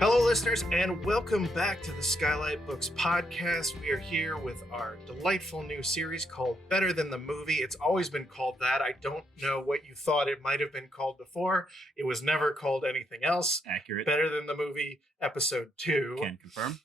Hello, listeners, and welcome back to the Skylight Books podcast. We are here with our delightful new series called Better Than the Movie. It's always been called that. I don't know what you thought it might have been called before. It was never called anything else. Accurate. Better Than the Movie, episode 2. Can confirm.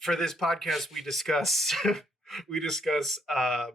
For this podcast, we discuss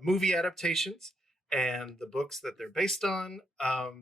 movie adaptations and the books that they're based on.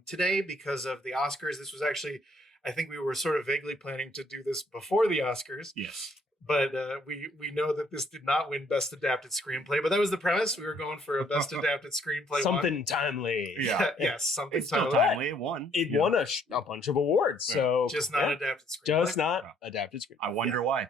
Today, because of the Oscars, this was actually, I think we were sort of vaguely planning to do this before the Oscars. Yes. But we know that this did not win Best Adapted Screenplay, but that was the premise. We were going for a Best Adapted Screenplay. Something timely. Yeah. Yes, something It's still timely. timely. It won. It won a bunch of awards. Yeah. So Just not adapted screenplay. Just not adapted screenplay. I wonder why.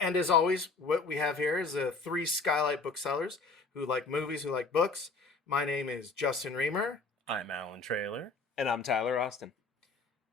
And as always, what we have here is 3 Skylight booksellers who like movies, who like books. My name is Justin Remer, I'm Allan Trailer. And I'm Tyler Austin.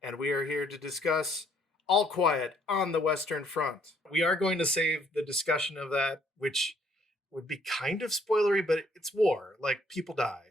and we are here to discuss All Quiet on the Western Front. We are going to save the discussion of that, which would be kind of spoilery, but it's war. Like, people die.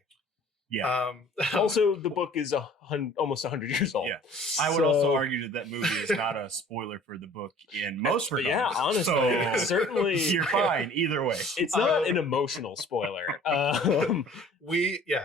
Yeah. Also, the book is almost 100 years old. Yeah. I would also argue that movie is not a spoiler for the book in most regards. Yeah, honestly, So certainly you're fine either way. It's not an emotional spoiler.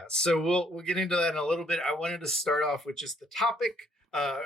So we'll get into that in a little bit. I wanted to start off with just the topic, a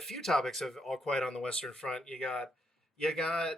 few topics of All Quiet on the Western Front. You got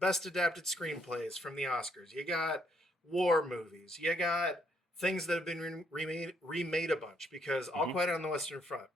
Best Adapted Screenplays from the Oscars. You got war movies. You got things that have been remade a bunch, because All Quiet on the Western Front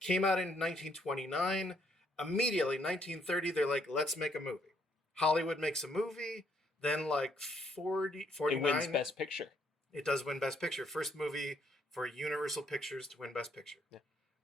came out in 1929. Immediately, 1930, they're like, let's make a movie. Hollywood makes a movie. Then, like, 49... It wins Best Picture. It does win Best Picture. First movie for Universal Pictures to win Best Picture. Yeah.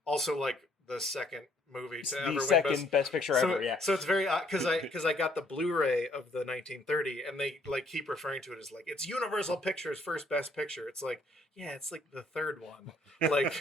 Also, like, the second movie to ever The win second Best Picture ever, yeah. So it's very odd, because I got the Blu-ray of the 1930, and they like keep referring to it as like, it's Universal Pictures' first Best Picture. It's like, yeah, it's like the third one. Like,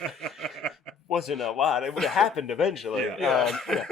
Wasn't a lot. It would have happened eventually. yeah. Yeah.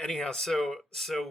Anyhow, so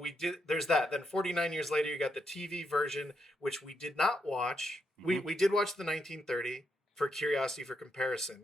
we did. There's that. Then 49 years later, you got the TV version, which we did not watch. Mm-hmm. We did watch the 1930 for curiosity, for comparison.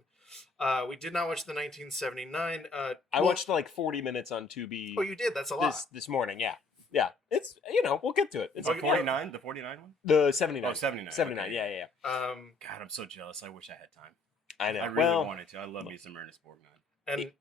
We did not watch the 1979. I watched like 40 minutes on Tubi. Oh, you did? That's a lot. This morning, yeah. Yeah. It's, we'll get to it. It's The 49? The 49 one? The 79. Oh, 79. 79, Okay. yeah. God, I'm so jealous. I wish I had time. I know. I really wanted to. I love me some Ernest Borgnine.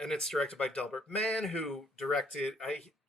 And it's directed by Delbert Mann, who directed.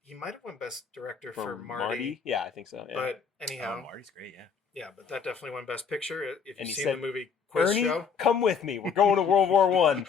He might have won Best Director for Marty. Yeah, I think so. Yeah. But anyhow, Marty's great, yeah. yeah, but that definitely won Best Picture. If And you've he seen the said, movie Quiz Ernie, Show, come with me. We're going to World War One.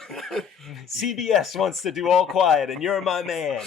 CBS wants to do All Quiet, and you're my man.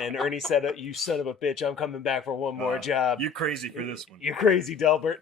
And Ernie said, "You son of a bitch! I'm coming back for one more job." You're crazy for this one. You're crazy, Delbert.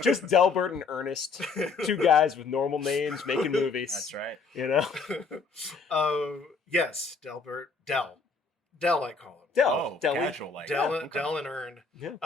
Just Delbert and Ernest, 2 guys with normal names making movies. That's right. You know. Yes, Delbert Del, I call him. Del. Casual like. Del, Okay. Del and Ern. Yeah.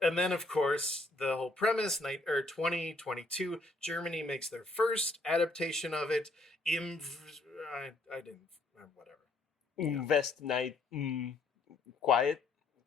And then, of course, the whole premise, 2022, Germany makes their first adaptation of it. I didn't, whatever. Invest night quiet.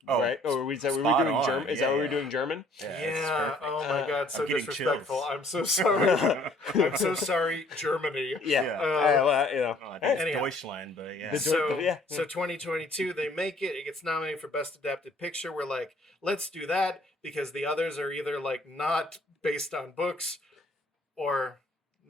Oh, right? Or is that what spot we're doing on. German? Is that what we're doing German? Yeah. Yeah. It's perfect. Oh my God. So I'm getting disrespectful. chills. I'm so sorry. I'm so sorry, Germany. Yeah. Uh, Well, Oh, I think it's Anyhow. Deutschland, but yeah. So 2022, they make it. It gets nominated for Best Adapted Picture. We're like, let's do that, because the others are either like not based on books, or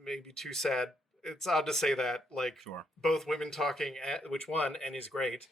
maybe too sad. It's odd to say that. Like, Sure. both women talking, which one, and is great,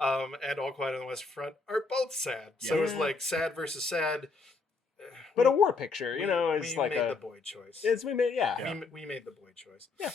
and All Quiet on the Western Front are both sad. So Yeah. it's like sad versus sad. but a war picture, We it's like made the boy choice. we made, yeah. Yeah. We made the boy choice. Yeah.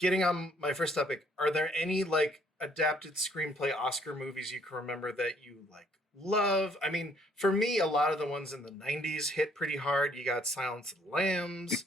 Getting on my first topic, are there any like adapted screenplay Oscar movies you can remember that you like love? I mean, for me, a lot of the ones in the 90s hit pretty hard. You got Silence of the Lambs.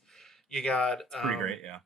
You got It's pretty great, yeah.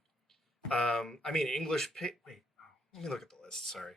I mean, let me look at the list. Sorry.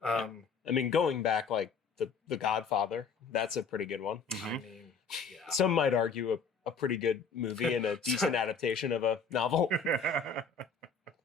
I mean, going back like the Godfather, that's a pretty good one. I mean, yeah. Some might argue a pretty good movie and a decent adaptation of a novel.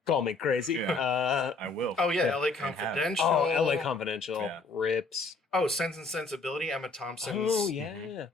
Call me crazy. Yeah. I will. Oh yeah, Yeah. LA Confidential. Oh, L.A. Confidential. Yeah. Rips. Oh, Sense and Sensibility. Emma Thompson's. Oh, yeah. Yeah,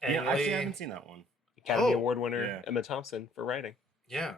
actually, I haven't seen that one. Academy Oh. Award winner Yeah. Emma Thompson for writing. Yeah.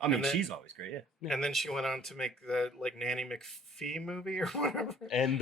I mean, And then- she's always great. Yeah. And then she went on to make the like Nanny McPhee movie or whatever. And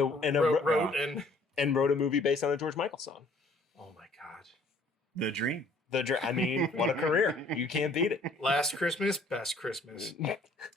wrote a movie based on a George Michael song. Oh my god. The Dream. I mean, what a career! You can't beat it. Last Christmas, best Christmas.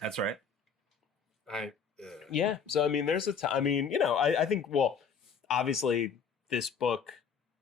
That's right. Yeah. So I mean, there's a I mean, you know, I think obviously this book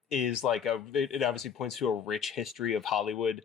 is like it obviously points to a rich history of Hollywood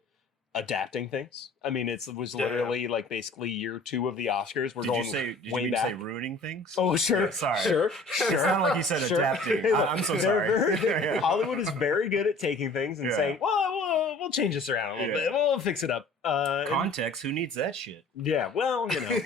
adapting things. I mean, it was literally like basically year 2 of the Oscars. We're going did way you back. say ruining things? Oh, sure. Yeah, sorry. Sure. It sounded like you said adapting. I'm so sorry. Hollywood is very good at taking things and saying, well, we'll change this around a little bit. We'll fix it up. Context, who needs that shit? Yeah, well, you know.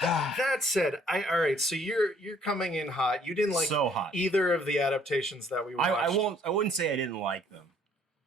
That said, all right. So you're coming in hot. You didn't like so hot. either of the adaptations that we watched. I wouldn't say I didn't like them.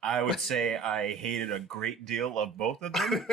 I would say I hated a great deal of both of them,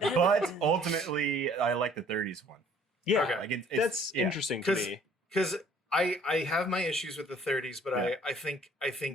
but ultimately I like the 30s one. Yeah, Okay. like that's interesting to me. Because I have my issues with the 30s, but I think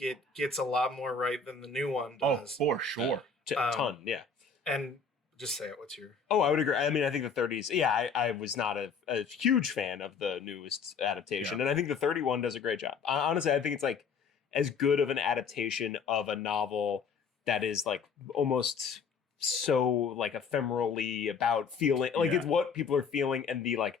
it gets a lot more right than the new one does. Oh, for sure. Ton, yeah. And just say it. What's your? Oh, I would agree. I mean, I think the 30s. Yeah, I was not a huge fan of the newest adaptation, and I think the 31 does a great job. Honestly, I think it's like as good of an adaptation of a novel that is like almost so like ephemerally about feeling like it's what people are feeling, and the like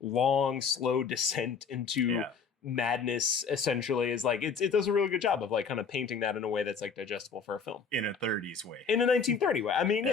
long slow descent into madness essentially is like it does a really good job of like kind of painting that in a way that's like digestible for a film in a 30s way, in a 1930 way. I mean,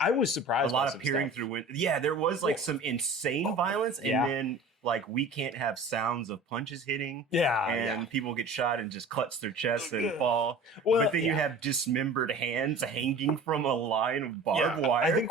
I was surprised. A lot of peering through windows. Yeah, there was like some insane violence, and then like we can't have sounds of punches hitting. And people get shot and just clutch their chests and fall. Well, but then you have dismembered hands hanging from a line of barbed wire. I think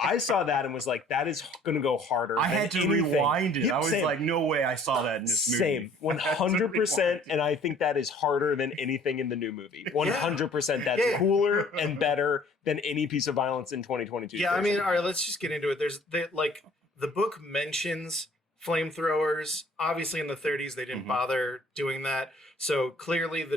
I saw that and was like, that is going to go harder. I had to rewind it. I was like, no way I saw that in this movie. Same, 100%. And I think that is harder than anything in the new movie. 100%. That's cooler and better than any piece of violence in 2022. Yeah, I mean, all right, let's just get into it. The book mentions flamethrowers. Obviously, in the 30s, they didn't bother doing that. So clearly, the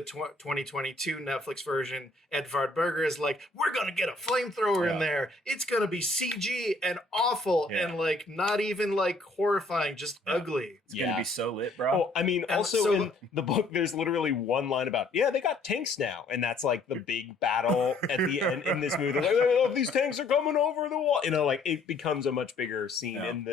2022 Netflix version, Edward Berger is like, we're gonna get a flamethrower in there. It's gonna be CG and awful and like not even like horrifying, just ugly. It's gonna be so lit, bro. Oh, I mean, also in the book, there's literally one line about they got tanks now, and that's like the big battle at the end in this movie. They're like, oh, these tanks are coming over the wall. You know, like it becomes a much bigger scene in the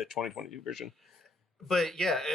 2022 version. But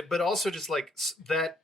but also just like that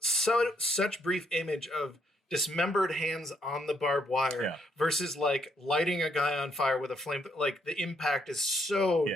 such brief image of dismembered hands on the barbed wire versus like lighting a guy on fire with a flame. Like the impact is so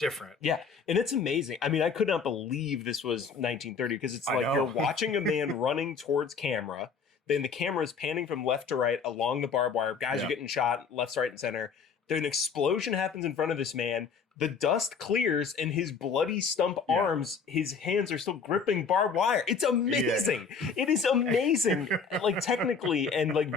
different. Yeah, and it's amazing. I mean, I could not believe this was 1930 because it's like you're watching a man running towards camera. Then the camera is panning from left to right along the barbed wire. Guys are getting shot left, right, and center. Then an explosion happens in front of this man. The dust clears and his bloody stump arms, his hands are still gripping barbed wire. It's amazing. It is amazing. Like technically and like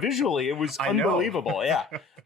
visually, it was unbelievable. Yeah.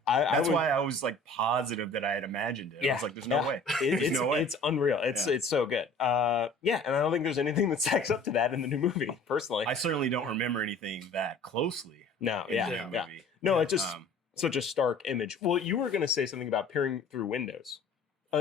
That's why I was like positive that I had imagined it. I was like, there's no way. It's unreal. It's so good. And I don't think there's anything that stacks up to that in the new movie, personally. I certainly don't remember anything that closely. No, in the movie. No, it's just such a stark image. Well, you were going to say something about peering through windows.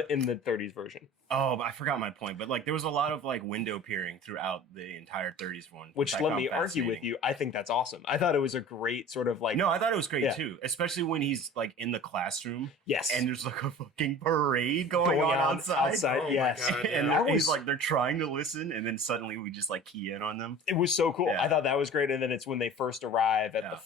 In the 30s version. Oh, I forgot my point, but like there was a lot of like window peering throughout the entire 30s one. Which let me argue with you. I think that's awesome. I thought it was a great sort of like... No, I thought it was great too, especially when he's like in the classroom. Yes. And there's like a fucking parade going on outside. Oh yes. God, and he's like, they're trying to listen, and then suddenly we just like key in on them. It was so cool. I thought that was great. And then it's when they first arrive at the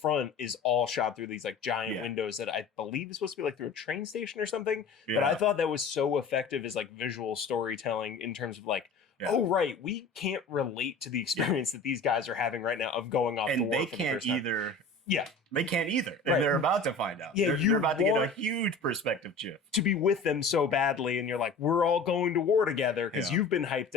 front is all shot through these like giant windows that I believe is supposed to be like through a train station or something. But I thought that was so effective as like visual storytelling in terms of like, oh right, we can't relate to the experience that these guys are having right now of going off the war. And they can't either. Yeah, they can't either. And they're about to find out. Yeah, they're about to get a huge perspective shift. To be with them so badly, and you're like, we're all going to war together because you've been hyped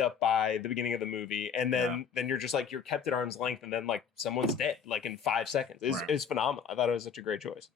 up by the beginning of the movie, and then you're just like, you're kept at arm's length, and then like someone's dead like in 5 seconds. It's phenomenal. I thought it was such a great choice.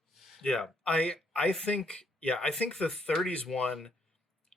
Yeah, I think the 30s one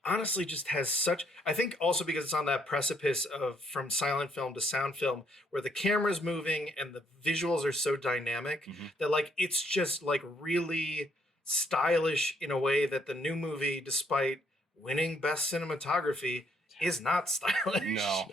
honestly just has such, I think also because it's on that precipice of from silent film to sound film where the camera's moving and the visuals are so dynamic that like it's just like really stylish in a way that the new movie, despite winning best cinematography, is not stylish. No.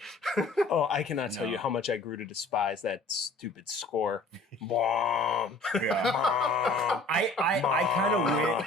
Oh, I cannot tell you how much I grew to despise that stupid score. Bomb. Yeah. I kind of wish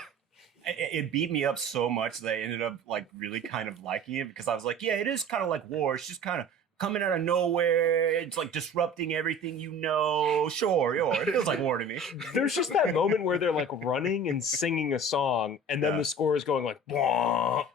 it beat me up so much that I ended up like really kind of liking it, because I was like, yeah, it is kind of like war. It's just kind of coming out of nowhere. It's like disrupting everything, you know. Sure, it feels like war to me. There's just that moment where they're like running and singing a song, and then the score is going like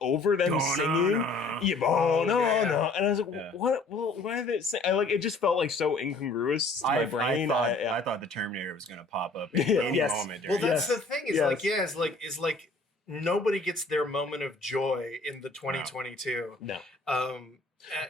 over them singing. Yeah, no. And I was like, what? Well, why are they saying? I like it. Just felt like so incongruous to my brain. I thought the Terminator was gonna pop up in any moment. Well, that's the thing. Is like nobody gets their moment of joy in the 2022. No.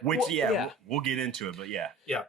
Which we'll get into it, but yeah.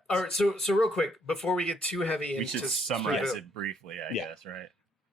All right. So real quick, before we get too heavy into, we should summarize it briefly, I guess, right?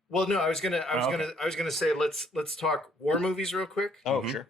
Well, no, I was gonna say let's talk war movies real quick. Oh, sure.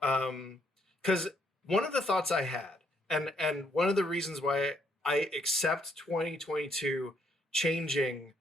Because one of the thoughts I had, and one of the reasons why I accept 2022 changing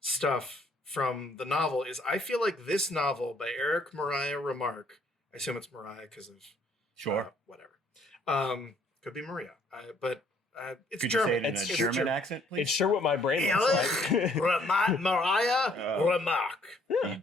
stuff from the novel is I feel like this novel by Erich Maria Remarque, I assume it's Mariah because of whatever. Could be Maria, but it's Could German. You say it in a German accent, please? It's sure what my brain looks like. Mariah Remarque.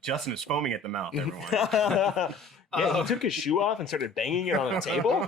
Justin is foaming at the mouth, everyone. He took his shoe off and started banging it on the table.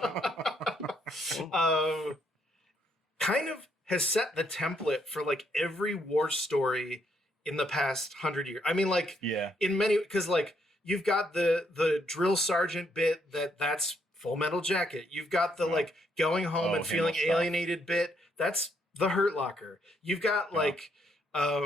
Kind of has set the template for like every war story in the past 100 years. I mean, like, in many, because like you've got the drill sergeant bit that's Full Metal Jacket. You've got the like going home and feeling alienated bit. That's The Hurt Locker. You've got like, I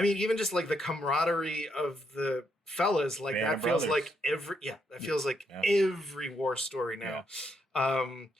mean, even just like the camaraderie of the fellas, like Band that of feels brothers. like every war story now.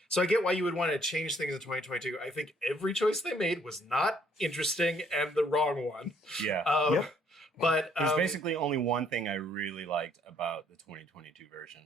So I get why you would want to change things in 2022. I think every choice they made was not interesting and the wrong one. But there's basically only one thing I really liked about the 2022 version.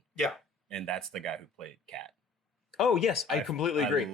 And that's the guy who played Cat. Oh yes, I completely agree.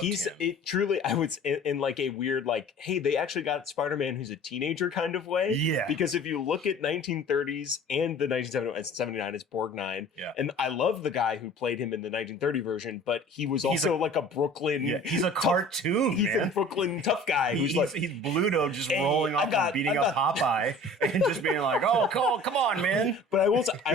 He's him. Truly, I would in like a weird like, hey, they actually got Spider-Man who's a teenager kind of way. Yeah. Because if you look at 1930s and the 1979 is Borgnine, and I love the guy who played him in the 1930 version, but he was also like a Brooklyn. Yeah, he's a cartoon. He's a Brooklyn tough guy who's like he's Bluto just rolling off and beating up Popeye and just being like, oh, come on, man. But I will say, I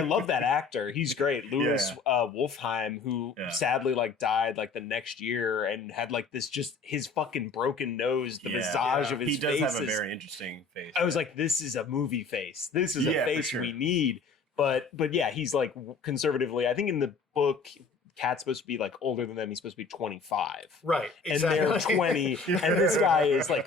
love that actor. He's great, Lewis Wolfheim, who sadly like died like the next year and had like this just his fucking broken nose, the visage of his face. He does have a very interesting face. I was like, this is a movie face. This is a face we need. But yeah, he's like conservatively, I think in the book, Cat's supposed to be like older than them. He's supposed to be 25. Right. Exactly. And they're 20. And this guy is like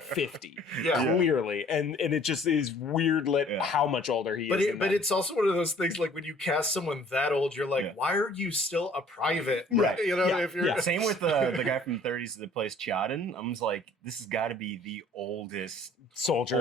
50. Clearly. And it just is weird how much older he is. But it's also one of those things like when you cast someone that old, you're like, why are you still a private? Right. You know, if you're Same with the guy from the 30s that plays Chadin. I'm just like, this has got to be the oldest soldier.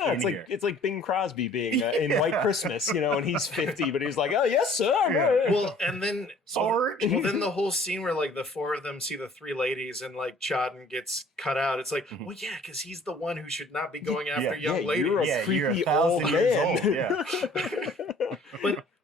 It's like Bing Crosby being in White Christmas, you know, and he's 50, but he's like, oh yes, sir. Well, and then well, then the whole scene where like the four of them see the three ladies and like Chadin gets cut out. It's like, well, yeah, because he's the one who should not be going after young ladies. You're a creepy old man.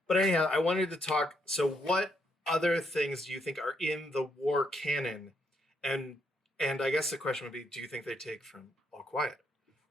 But anyhow, I wanted to talk. So, what other things do you think are in the war canon? And I guess the question would be, do you think they take from All Quiet?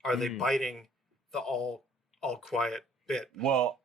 Are they biting the All Quiet bit? Well,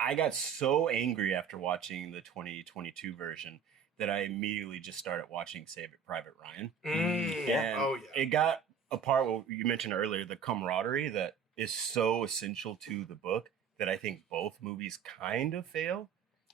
I got so angry after watching the 2022 version that I immediately just started watching Saving Private Ryan. And it got a part what you mentioned earlier, the camaraderie that is so essential to the book that I think both movies kind of fail.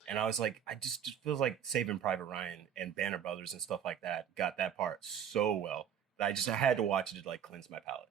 And I was like, I just feels like Saving Private Ryan and Band of Brothers and stuff like that got that part so well that I had to watch it to like cleanse my palate.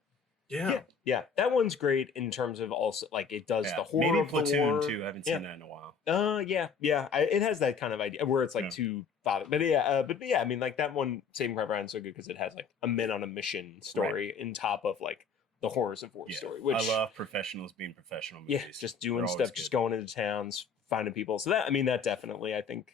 Yeah. That one's great in terms of also like it does the horror. Maybe of Platoon the war. too. I haven't seen that in a while. It has that kind of idea where it's like two fathers. But I mean, like that one, Saving Private Ryan, is so good because it has like a men on a mission story in top of like the horrors of war story. Which I love professionals being professional movies. Just doing stuff, just going into towns, finding people. So that, I mean, that definitely, I think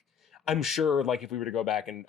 I'm sure, like, if we were to go back and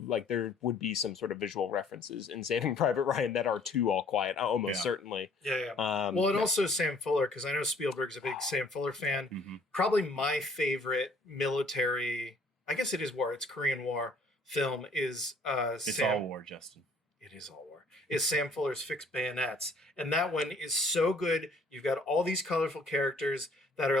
there would be some sort of visual references in Saving Private Ryan that are too all quiet, almost certainly. Yeah. Also Sam Fuller, because I know Spielberg's a big Sam Fuller fan. Mm-hmm. Probably my favorite military, I guess it is war, it's Korean War film is It's all war, Justin. It is all war. Is Sam Fuller's Fixed Bayonets. And that one is so good. You've got all these colorful characters that are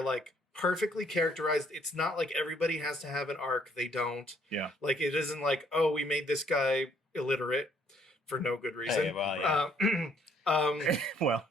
like perfectly characterized. It's not like everybody has to have an arc. They don't. Yeah. Like it isn't like, oh, we made this guy illiterate for no good reason. Hey, well, yeah. Well,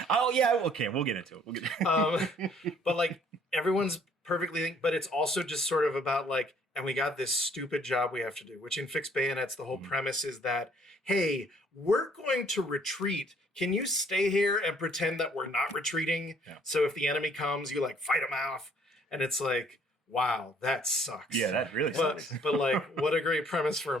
oh yeah, okay, we'll get into it. But like everyone's perfectly, but it's also just sort of about like, and we got this stupid job we have to do, which in Fixed Bayonets, the whole premise is that, hey, we're going to retreat. Can you stay here and pretend that we're not retreating? Yeah. So if the enemy comes, you like fight them off. And it's like, wow, that sucks. Yeah, that really sucks. But like, what a great premise for a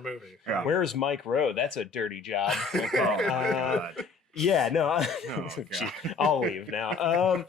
movie. Yeah. Where's Mike Rowe? That's a dirty job. Oh, my God. Yeah, no, God. I'll leave now.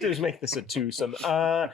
Just make this a twosome. No,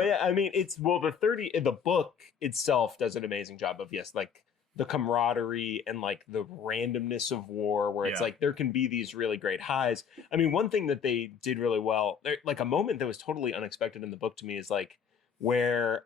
yeah, I mean, the book itself does an amazing job of, yes, like the camaraderie and like the randomness of war, where it's like there can be these really great highs. I mean, one thing that they did really well, like a moment that was totally unexpected in the book to me is like where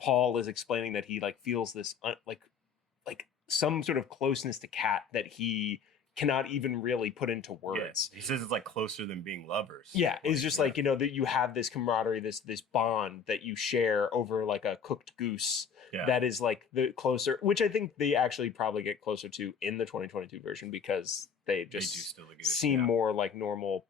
Paul is explaining that he like feels this like some sort of closeness to Kat that he cannot even really put into words. Yeah. He says it's like closer than being lovers. Yeah, it's just like, you know, that you have this camaraderie, this bond that you share over like a cooked goose. Yeah. That is like the closer, which I think they actually probably get closer to in the 2022 version because they just seem more like normal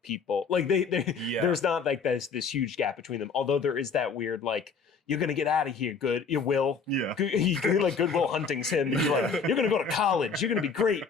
people. Like there's not like this huge gap between them. Although there is that weird like, you're gonna get out of here, good. You will. Yeah. Like Goodwill Hunting's him. You're gonna go to college. You're gonna be great.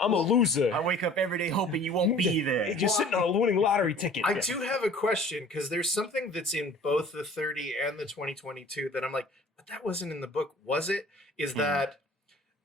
I'm a loser. I wake up every day hoping you won't be there. You're sitting on a winning lottery ticket. I do have a question because there's something that's in both the 30 and the 2022 that I'm like, but that wasn't in the book, was it? Is that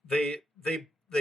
they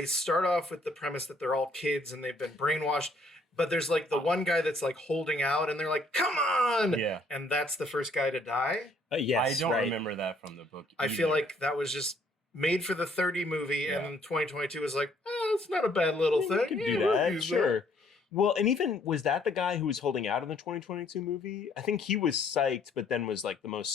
start off with the premise that they're all kids and they've been brainwashed, but there's like the one guy that's like holding out and they're like, come on! Yeah. And that's the first guy to die? Yes, I don't remember that from the book either. I feel like that was just made for the 30 movie and 2022 was like, it's not a bad little thing. You could do that, sure. Well, and even, was that the guy who was holding out in the 2022 movie? I think he was psyched, but then was like the most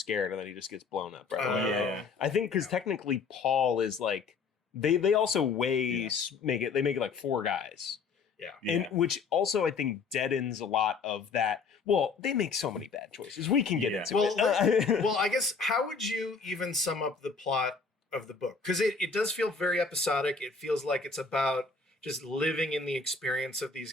scared, and then he just gets blown up, right? Yeah. I think because technically Paul is like, they also make it like 4 guys. Yeah. And which also I think deadens a lot of that. Well, they make so many bad choices. We can get into it. Well, I guess, how would you even sum up the plot of the book? Because it does feel very episodic. It feels like it's about just living in the experience of these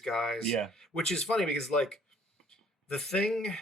guys. Yeah. Which is funny because like the thing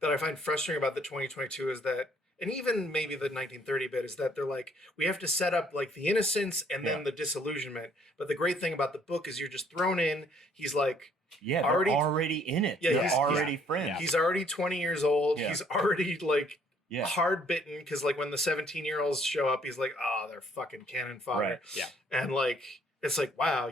that I find frustrating about the 2022 is that, and even maybe the 1930 bit, is that they're like, we have to set up like the innocence and then the disillusionment. But the great thing about the book is you're just thrown in. He's like, they're already in it. Yeah, they're already friends. He's already 20 years old. Yeah. He's already like hard bitten because like when the 17-year-olds show up, he's like, oh, they're fucking cannon fodder. Right. Yeah. And like, it's like, wow,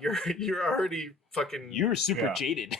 you're already fucking... You're super jaded.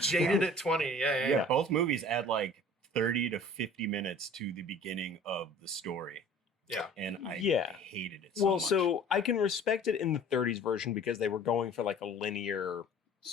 Jaded at 20, yeah. Both movies add like 30 to 50 minutes to the beginning of the story. Yeah. And I hated it so much. So I can respect it in the 30s version because they were going for like a linear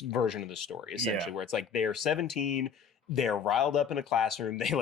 version of the story, essentially, where it's like they're 17, they're riled up in a classroom, they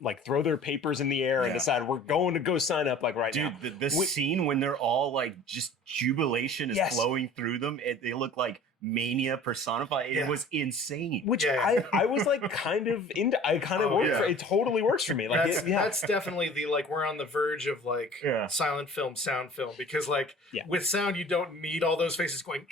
like throw their papers in the air and decide we're going to go sign up like now. Dude, the scene when they're all like just jubilation is flowing through them, they look like mania personified. It was insane. Which I was like kind of into. I kind of worked for it. Totally works for me. Like that's definitely the like we're on the verge of like silent film, sound film, because like with sound you don't need all those faces going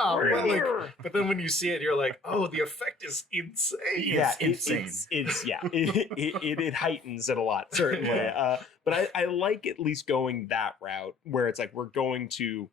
but then when you see it you're like, oh, the effect is insane. Yeah, it's insane. It heightens it a lot, certainly. But I like at least going that route where it's like we're going to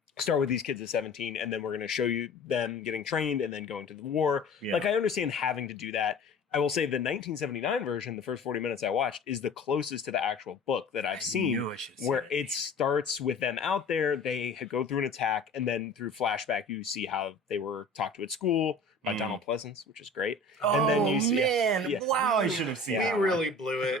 start with these kids at 17 and then we're going to show you them getting trained and then going to the war. Like I understand having to do that. I will say the 1979 version, the first 40 minutes I watched, is the closest to the actual book that I've seen, where it starts with them out there, they go through an attack, and then through flashback you see how they were talked to at school Donald Pleasance, which is great. Oh, and then you see, wow, I should have seen We really blew it.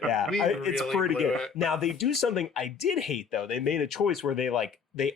Yeah, it's pretty good. It. Now they do something I did hate though. They made a choice where they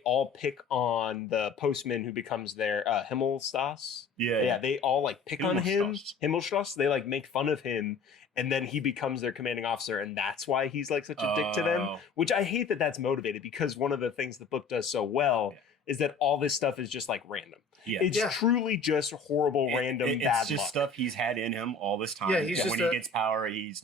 all pick on the postman who becomes their Himmelstas. Yeah. They all like pick on him. Himmelstrasse. They like make fun of him, and then he becomes their commanding officer, and that's why he's like such a dick to them. Which I hate that that's motivated, because one of the things the book does so well is that all this stuff is just like random. Yeah. It's truly just horrible, random, bad luck. It's just stuff he's had in him all this time. Yeah, he's just when he gets power, he's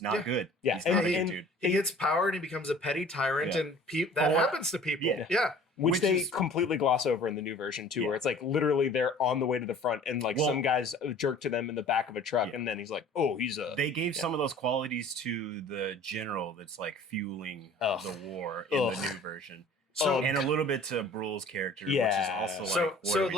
not good. Yeah, he's not a good dude. He gets power and he becomes a petty tyrant, and that happens to people. Yeah. Which they completely gloss over in the new version too, where it's like literally they're on the way to the front, and like some guy's a jerk to them in the back of a truck, and then he's like, "Oh, he's a." They gave some of those qualities to the general that's like fueling the war in the new version. So and a little bit to Bruhl's character, which is also like. So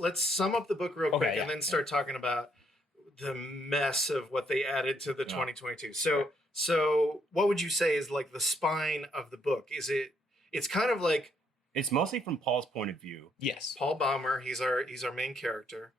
let's sum up the book real quick, and then start talking about the mess of what they added to the 2022. So what would you say is like the spine of the book? It's kind of like, it's mostly from Paul's point of view. Yes, Paul Baumer. He's our main character.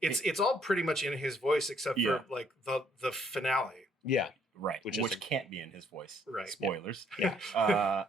It's all pretty much in his voice except for like the finale. Yeah, right. Which can't be in his voice. Right. Spoilers. Yeah.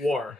War.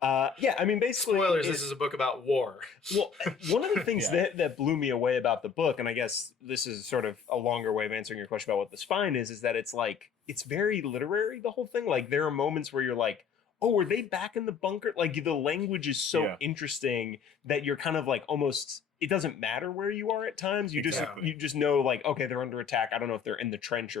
I mean, basically, spoilers. This is a book about war. Well, one of the things that blew me away about the book, and I guess this is sort of a longer way of answering your question about what the spine is that it's like, it's very literary, the whole thing. Like, there are moments where you're like, oh, were they back in the bunker? Like, the language is so interesting that you're kind of like almost, it doesn't matter where you are at times. You just know, like, okay, they're under attack. I don't know if they're in the trench or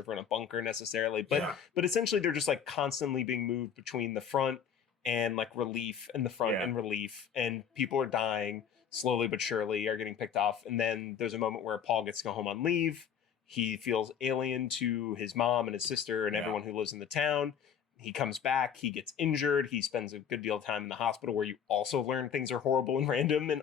if they're in a bunker necessarily, but essentially they're just like constantly being moved between the front and like relief, and the front and relief, and people are dying slowly but surely, are getting picked off. And then there's a moment where Paul gets to go home on leave. He feels alien to his mom and his sister and everyone who lives in the town. He comes back, he gets injured, he spends a good deal of time in the hospital, where you also learn things are horrible and random and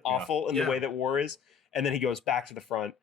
awful in the way that war is. And then he goes back to the front.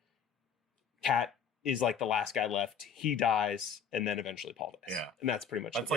Cat is like the last guy left. He dies, and then eventually Paul dies. Yeah. And that's pretty much that's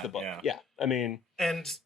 the book. Yeah. I mean, but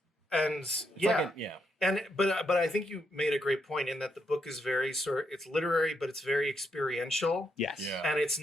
I think you made a great point in that the book is very it's literary, but it's very experiential. Yes. Yeah. And it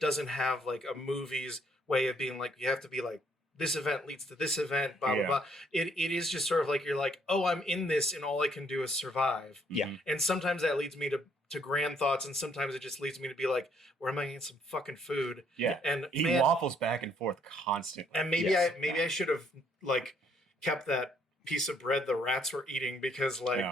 doesn't have like a movie's way of being like, you have to be like, this event leads to this event, blah, blah, blah. It is just sort of like, you're like, oh, I'm in this and all I can do is survive. Yeah. And sometimes that leads me to grand thoughts, and sometimes it just leads me to be like, where am I getting some fucking food? Yeah. And he waffles back and forth constantly. And maybe I should have like kept that piece of bread the rats were eating, because like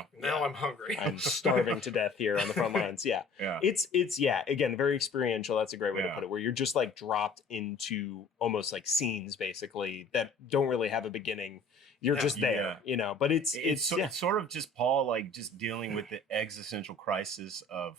now I'm hungry. I'm starving to death here on the front lines. It's again, very experiential. That's a great way to put it, where you're just like dropped into almost like scenes basically that don't really have a beginning. You're just there, you know. But it's sort of just Paul like just dealing with the existential crisis of,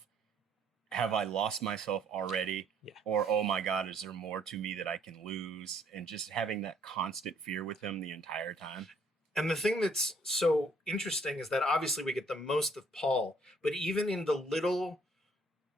have I lost myself already? Or, oh my God, is there more to me that I can lose? And just having that constant fear with him the entire time. And the thing that's so interesting is that obviously we get the most of Paul, but even in the little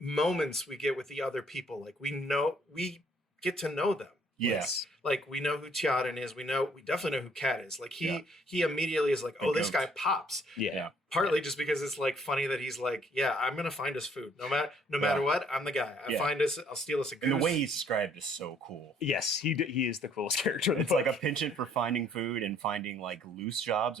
moments we get with the other people, like we get to know them. Yes. Like we know who Tjaden is. We definitely know who Cat is. Like he immediately is like, oh, this guy pops. Yeah. Partly just because it's like funny that he's like, yeah, I'm gonna find us food. No matter what, I'm the guy. Find us, I'll steal us a goose. And the way he's described is so cool. Yes, he is the coolest character. It's like a penchant for finding food and finding like loose jobs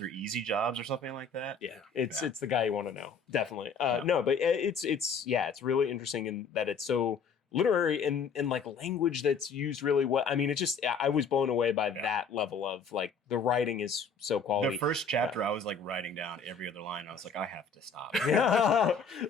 or easy jobs or something like that. Yeah. It's the guy you want to know. Definitely. No, but it's really interesting in that it's so literary and like language that's used really well. I mean, I was blown away by that level of like the writing is so quality. The first chapter, I was like writing down every other line. I was like, I have to stop.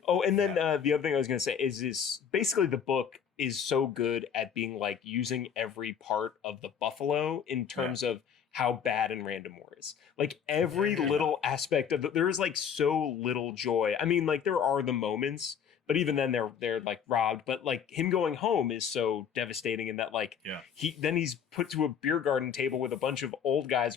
Oh, and then the other thing I was going to say is basically the book is so good at being like using every part of the buffalo in terms of how bad and random war is. Like every little aspect of there is like so little joy. I mean, like there are the moments, but even then they're like robbed. But like him going home is so devastating in that like he's put to a beer garden table with a bunch of old guys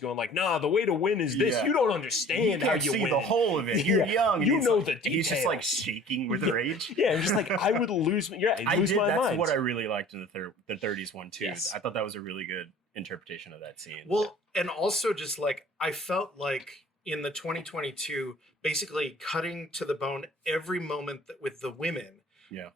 going like, nah, the way to win is this. You don't understand how you see win. The whole of it. You're young. You know like, the details. He's just like shaking with rage. I'm just like, I would lose. That's mind. What I really liked in the 30s one too. Yes. I thought that was a really good interpretation of that scene. Well, and also just like I felt like in the 2022 basically cutting to the bone every moment with the women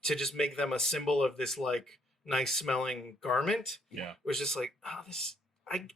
to just make them a symbol of this like nice smelling garment. Yeah. It was just like, oh, this, I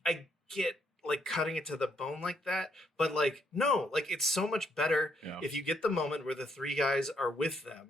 get like cutting it to the bone like that, but like, no, like it's so much better if you get the moment where the three guys are with them.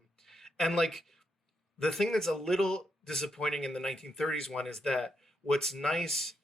And like the thing that's a little disappointing in the 1930s one is that what's nice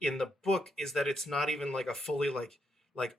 in the book is that it's not even like a fully like,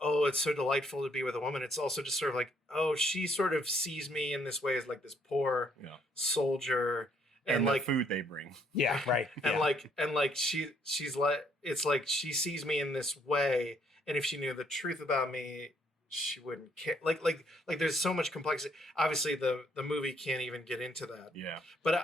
oh, it's so delightful to be with a woman. It's also just sort of like, oh, she sort of sees me in this way as like this poor soldier. And the like food they bring. Yeah, right. And like she's like, it's like she sees me in this way, and if she knew the truth about me, she wouldn't care. Like there's so much complexity. Obviously the movie can't even get into that. Yeah. But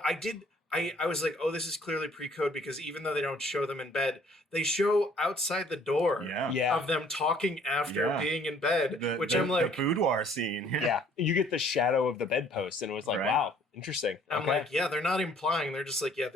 I was like, oh, this is clearly pre-code, because even though they don't show them in bed, they show outside the door of them talking after being in bed, I'm like, the boudoir scene. Yeah. You get the shadow of the bedpost, and it was like, wow, interesting. I'm like, yeah, they're not implying. They're just like, yeah,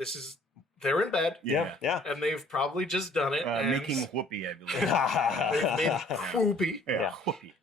they're in bed. Yeah. And they've probably just done it. Making whoopee, I believe. They've made whoopee. Yeah. Whoopee.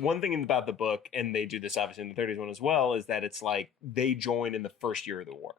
One thing about the book, and they do this obviously in the 30s one as well, is that it's like they join in the first year of the war,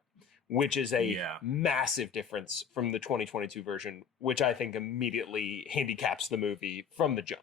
which is a massive difference from the 2022 version, which I think immediately handicaps the movie from the jump.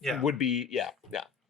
Yeah. Would be,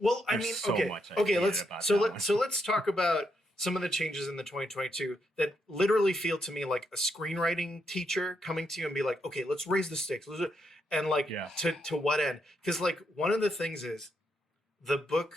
Well, I There's mean, so okay. much I Okay, hated let's talk about some of the changes in the 2022 that literally feel to me like a screenwriting teacher coming to you and be like, okay, let's raise the stakes. And like to what end? Because like one of the things is the book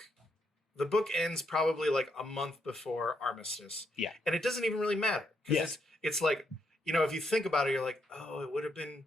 ends probably like a month before Armistice. Yeah. And it doesn't even really matter. Because it's like, you know, if you think about it, you're like, oh, it would have been,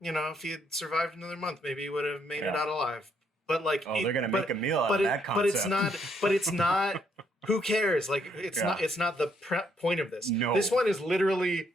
you know, if he had survived another month, maybe he would have made it out alive. But like, they're gonna make a meal out of that concept. But it's not. Who cares? Like, it's not the point of this. No. This one is literally,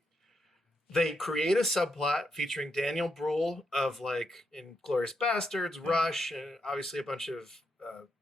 they create a subplot featuring Daniel Bruhl of like Inglourious Bastards, Rush, and obviously a bunch of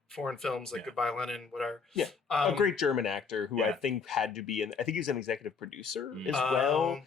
foreign films like Goodbye Lenin, whatever. Yeah, a great German actor who I think had to be I think he was an executive producer as well.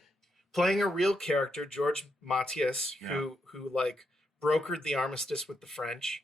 Playing a real character, George Matthias, who like brokered the armistice with the French.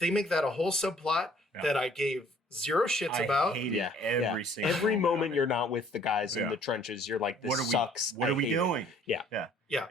They make that a whole subplot that I gave zero shits about. I hated every moment you're not with the guys in the trenches, you're like, this sucks. What are we doing? Yeah.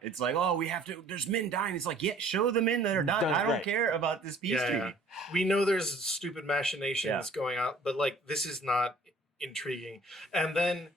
It's like, oh, we have to, there's men dying. It's like, show the men that are dying. I don't care about this peace treaty. We know there's stupid machinations going on, but like, this is not intriguing. And then,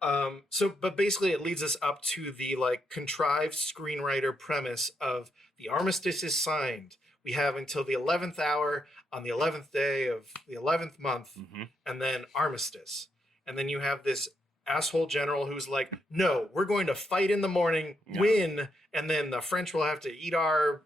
but basically it leads us up to the like contrived screenwriter premise of the armistice is signed. We have until the 11th hour on the 11th day of the 11th month, and then armistice. And then you have this asshole general who's like, no, we're going to fight in the morning, win, and then the French will have to eat our...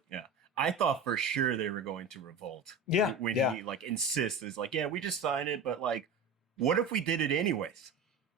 I thought for sure they were going to revolt. When he like insists, is like, we just signed it, but like, what if we did it anyways?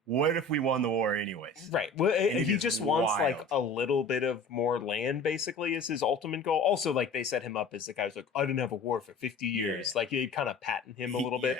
What if we won the war anyways? Right. Well, he just wants like a little bit of more land, basically, is his ultimate goal. Also, like they set him up as the guy who's like, I didn't have a war for 50 years. Like they kind of patent him a little bit.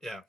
Yeah.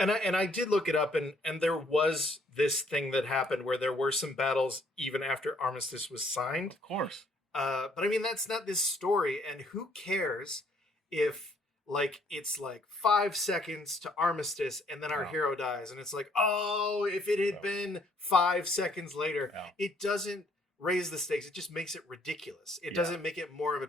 And I did look it up, and there was this thing that happened where there were some battles even after armistice was signed. Of course. But I mean, that's not this story, and who cares if like it's like 5 seconds to armistice and then our hero dies, and it's like, oh, if it had been 5 seconds later, it doesn't raise the stakes. It just makes it ridiculous. It doesn't make it more of a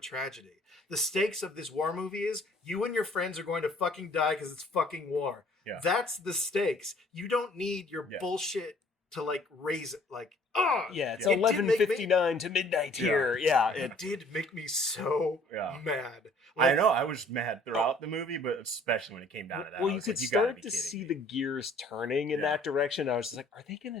tragedy. The stakes of this war movie is you and your friends are going to fucking die because it's fucking war. That's the stakes. You don't need your bullshit to like raise it. Like, it's 11:59 to midnight here. It did make me so mad. Like, I know I was mad throughout the movie, but especially when it came down to that. Well, you could start to see the gears turning in that direction. I was just like, are they going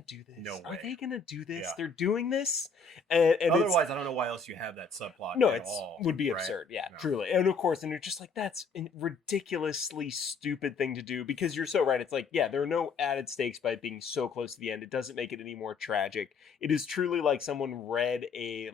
to do this? No way. Are they going to do this? They're doing this? And otherwise, I don't know why else you have that subplot. No, it would be absurd. Yeah, truly. And of course, and you're just like, that's a ridiculously stupid thing to do, because you're so right. It's like, there are no added stakes by it being so close to the end. It doesn't make it any more tragic. It is truly like someone read a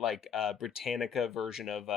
Britannica version of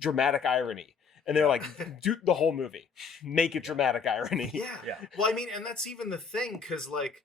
dramatic irony. And they're like, do the whole movie, make it dramatic irony. Yeah. Well, I mean, and that's even the thing, because like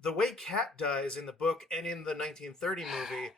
the way Kat dies in the book and in the 1930 movie,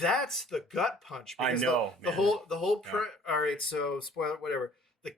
That's the gut punch. I Because know, the man. whole all right, so spoiler, whatever.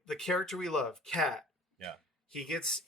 The character we love, Cat. Yeah. He gets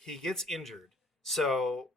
injured. So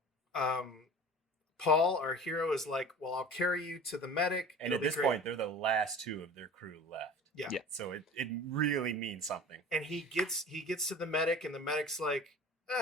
Paul, our hero, is like, well, I'll carry you to the medic. And at this point, they're the last two of their crew left. Yeah. So it really means something. And he gets to the medic, and the medic's like,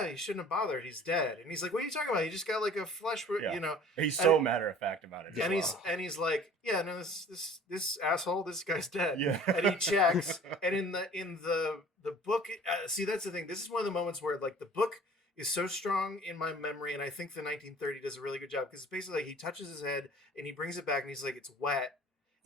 you shouldn't have bothered. He's dead. And he's like, what are you talking about? He just got like a flesh, you know. He's so matter of fact about it. And he's like, yeah, no, this asshole, this guy's dead. Yeah. And he checks. And in the book, see, that's the thing. This is one of the moments where like the book is so strong in my memory, and I think the 1930 does a really good job, because it's basically like he touches his head and he brings it back and he's like, it's wet.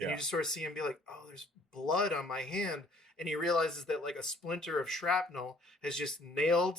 And you just sort of see him be like, oh, there's blood on my hand. And he realizes that like a splinter of shrapnel has just nailed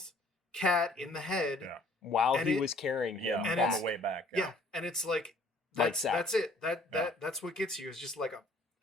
Cat in the head while he was carrying him on the way back. Yeah. And it's like, that's it. That's what gets you. It's just like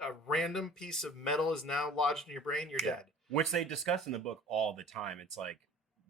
a random piece of metal is now lodged in your brain. You're dead. Which they discuss in the book all the time. It's like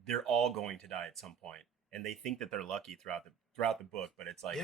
they're all going to die at some point, and they think that they're lucky throughout the book, but it's like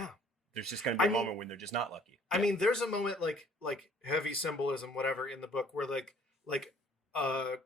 there's just going to be a moment when they're just not lucky. I mean, there's a moment like heavy symbolism, whatever, in the book where like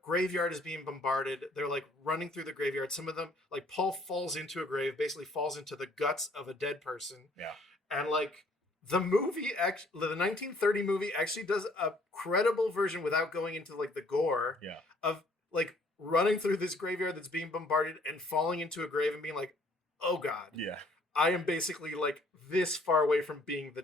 graveyard is being bombarded. They're like running through the graveyard. Some of them, like Paul falls into a grave, basically falls into the guts of a dead person. Yeah. And like the movie, the 1930 movie actually does a credible version without going into like the gore of like running through this graveyard that's being bombarded and falling into a grave and being like, oh God. Yeah. I am basically like this far away from being the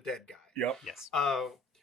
dead guy. Yep. Yes.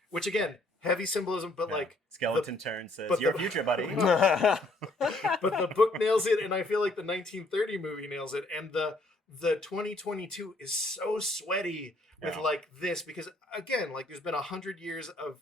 Which again, heavy symbolism, but like skeleton turn says your future, buddy. But the book nails it, and I feel like the 1930 movie nails it, and the 2022 is so sweaty with like this, because again, like there's been 100 years of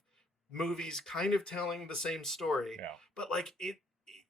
movies kind of telling the same story, but like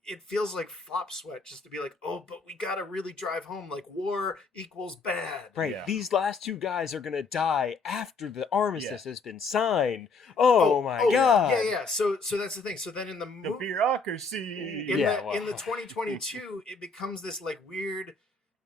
it feels like flop sweat just to be like, oh, but we gotta really drive home, like war equals bad. Right. Yeah. These last two guys are gonna die after the armistice has been signed. Oh my God. Yeah. So that's the thing. So then in the bureaucracy. In the 2022, it becomes this like weird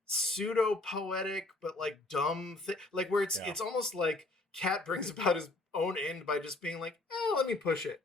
pseudo poetic but like dumb thing. Like where it's almost like Cat brings about his own end by just being like, let me push it.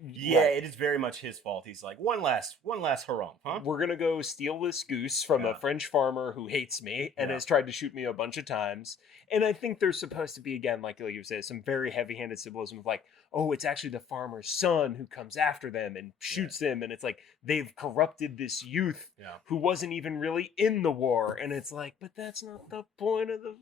Yeah, it is very much his fault. He's like, one last harangue, huh? We're gonna go steal this goose from a French farmer who hates me and has tried to shoot me a bunch of times. And I think there's supposed to be, again, like you said, some very heavy-handed symbolism of like, oh, it's actually the farmer's son who comes after them and shoots them, and it's like they've corrupted this youth who wasn't even really in the war, and it's like, but that's not the point of the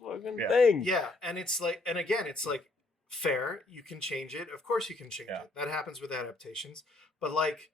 fucking thing. Yeah, and it's like, and again, it's like, fair, you can change it. Of course you can change it. That happens with adaptations. But like,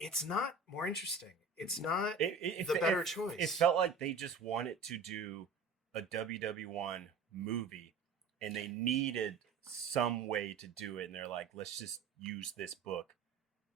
it's not more interesting. It's not the better choice. It felt like they just wanted to do a WW1 movie, and they needed some way to do it. And they're like, let's just use this book.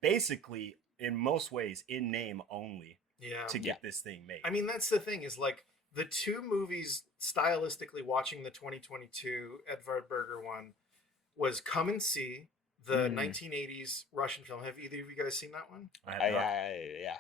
Basically, in most ways, in name only to get this thing made. I mean, that's the thing is like, the two movies, stylistically, watching the 2022 Edward Berger one, was Come and See, the 1980s Russian film. Have either of you guys seen that one? Yeah.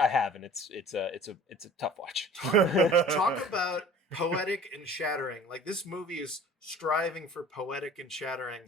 I haven't. It's a tough watch. Talk about poetic and shattering. Like this movie is striving for poetic and shattering,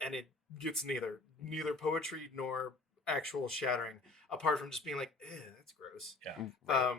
and it gets neither poetry nor actual shattering, apart from just being like, that's gross. Yeah.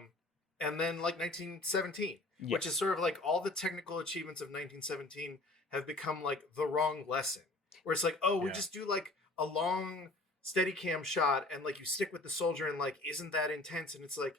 And then like 1917, which is sort of like all the technical achievements of 1917 have become like the wrong lesson, where it's like, we just do like a long Steadicam shot and like you stick with the soldier and like, isn't that intense? And it's like,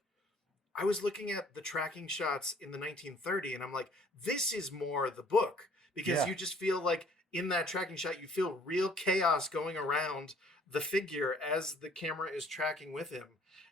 I was looking at the tracking shots in the 1930 and I'm like, this is more the book, because you just feel like in that tracking shot, you feel real chaos going around the figure as the camera is tracking with him.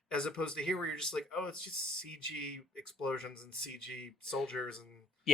As opposed to here where you're just like, it's just CG explosions and CG soldiers and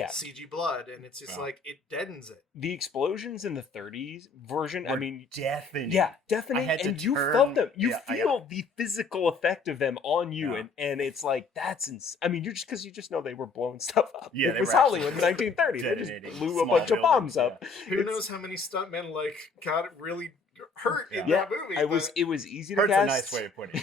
CG blood. And it's just like, it deadens it. The explosions in the 30s version, deafening. Yeah, deafening. And you felt them. You feel the physical effect of them on you. And it's like, that's you're just, because you just know they were blowing stuff up. Yeah, it was Hollywood in the 1930s. They just blew a bunch of bombs up. Who knows how many stuntmen like got really hurt in that movie. It was easy to Hurt's cast. a nice way of putting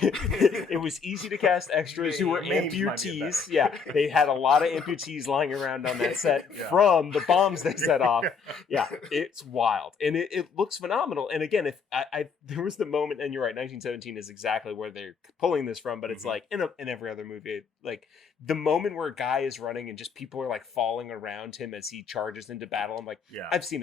it. It was easy to cast extras who were Names might be amputees. better. Yeah, they had a lot of amputees lying around on that set from the bombs they set off. Yeah, it's wild, and it looks phenomenal. And again, if I there was the moment, and you're right, 1917 is exactly where they're pulling this from. But it's like in every other movie, like the moment where a guy is running and just people are like falling around him as he charges into battle. I'm like, I've seen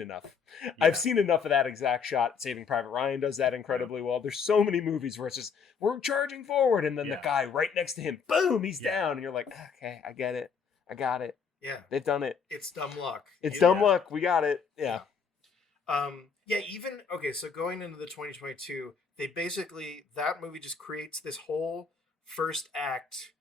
enough. Yeah. I've seen enough of that exact shot. Saving Private Ryan does that incredibly well. There's so many movies where it's just we're charging forward, and then the guy right next to him, boom, he's down, and you're like, okay, I get it, I got it. Yeah, they've done it. It's dumb luck. It's dumb luck. We got it. Yeah. Even okay. So going into the 2022, they basically that movie just creates this whole first act.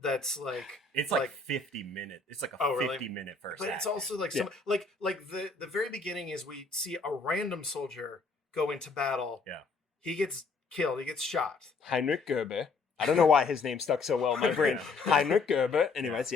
That's like it's like 50 minutes. It's like a 50-minute first but act. It's also like some like the very beginning is we see a random soldier go into battle. Yeah. He gets killed. He gets shot. Heinrich Gerber. I don't know why his name stuck so well in my brain. Heinrich Gerber. Anyways,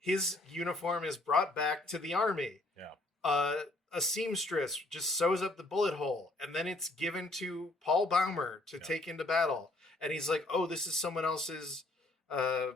his uniform is brought back to the army. Yeah. A seamstress just sews up the bullet hole, and then it's given to Paul Baumer to take into battle. And he's like, "Oh, this is someone else's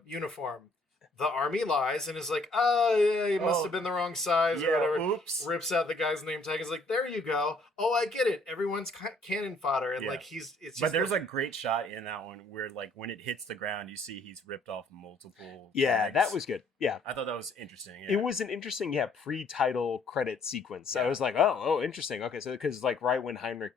uniform." The army lies and is like, it must have been the wrong size or whatever. Oops. Rips out the guy's name tag. Is like, there you go. Oh, I get it. Everyone's cannon fodder, and like it's. Just but there's a great shot in that one where like when it hits the ground, you see he's ripped off multiple. Yeah, tags. that was good. Yeah, I thought that was interesting. Yeah. It was an interesting pre-title credit sequence. I was like, oh, interesting. Okay, so because like right when Heinrich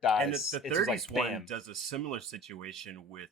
dies, and the 30s one does a similar situation with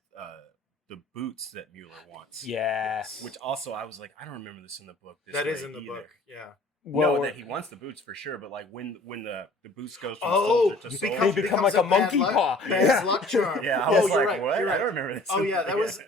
the boots that Mueller wants. Yeah. Which also I was like, I don't remember this in the book. That is in the book. Yeah. Well, that he wants the boots for sure, but like when the boots goes from soldier to soldier, they become like a monkey paw. Bad luck charm. Yeah, I was like, right, what? Right. I don't remember this. Oh yeah, that was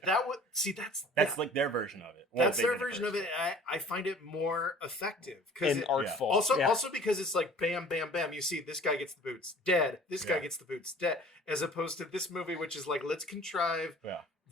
see that's like their version of it. That's their version of it. I find it more effective and artful. Also because it's like bam, bam, bam. You see, this guy gets the boots, dead. This guy gets the boots, dead. As opposed to this movie, which is like, let's contrive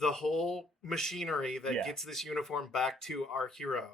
the whole machinery that gets this uniform back to our hero.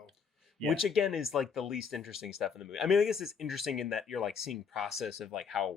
Yeah. Which again is like the least interesting stuff in the movie. I mean, I guess it's interesting in that you're like seeing process of like how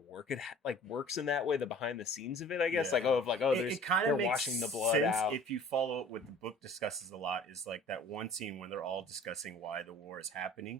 works in that way, the behind the scenes of it. I guess there's they're washing the blood out. If you follow what the book discusses a lot is like that one scene when they're all discussing why the war is happening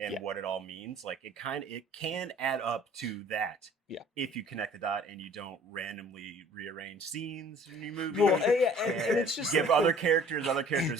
and what it all means. Like it can add up to that. Yeah. If you connect the dot and you don't randomly rearrange scenes in your movie. Well, and it's just give other characters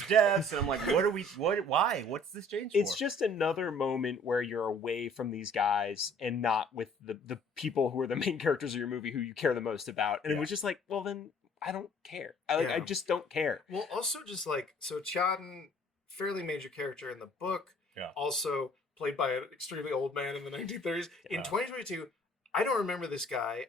deaths, and I'm like, why? What's this change for? It's just another moment where you're away from these guys and not with the people who are the main characters of your movie who you care the most about. And it was just like, well, then I don't care. I just don't care. Well, also just like, so Chadden, fairly major character in the book, also played by an extremely old man in the 1930s. In 2022, I don't remember this guy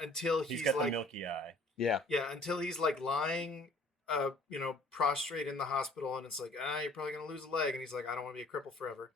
until he's got like, the milky eye. Yeah, until he's like lying, prostrate in the hospital, and it's like, you're probably gonna lose a leg, and he's like, I don't want to be a cripple forever.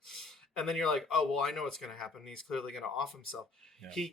And then you're like, oh well, I know what's gonna happen. He's clearly gonna off himself. Yeah.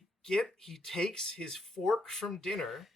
He takes his fork from dinner,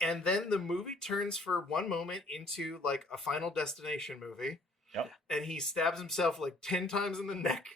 and then the movie turns for one moment into like a Final Destination movie. Yep. And he stabs himself like 10 times in the neck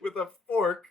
with a fork.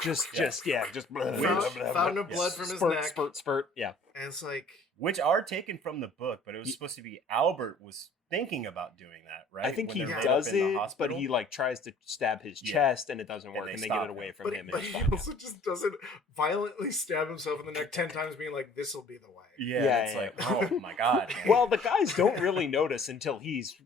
Just fountain of blood from his neck. Spurt. Yeah. And it's like, which are taken from the book, but it was supposed to be Albert was thinking about doing that, right? I think he does it, but he like tries to stab his chest and it doesn't work, and they get it away from him. But he also just doesn't violently stab himself in the neck 10 times, being like, "This will be the way." It's like, oh my god. Man. Well, the guys don't really notice until he's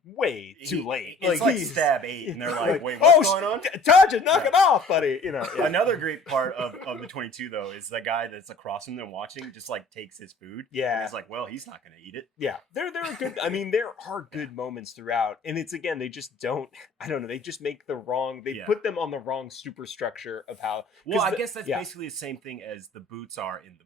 way too late. It's like stab 8, and they're like, "Wait, what's going on?" Tajin, knock it off, buddy. Another great part of the 22 though is the guy that's across from them watching just like takes his food. Yeah, and he's like, "Well, he's not going to eat it." Yeah, they're good. I mean, there are good moments throughout, and it's again they just don't. I don't know. They just make the wrong. They put them on the wrong superstructure of how. Well, I guess that's basically the same thing as the boots are in the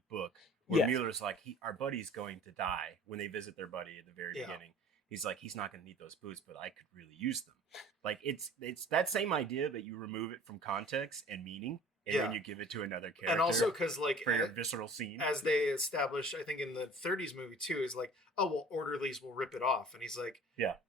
book. Where Mueller's like, our buddy's going to die when they visit their buddy at the very beginning. He's like, he's not going to need those boots, but I could really use them. Like, it's that same idea that you remove it from context and meaning, and then you give it to another character. And also, because, like, for your visceral scene. As they establish, I think in the 30s movie, too, is like, oh, well, orderlies will rip it off. And he's like,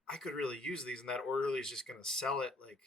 I could really use these, and that orderly is just going to sell it, like,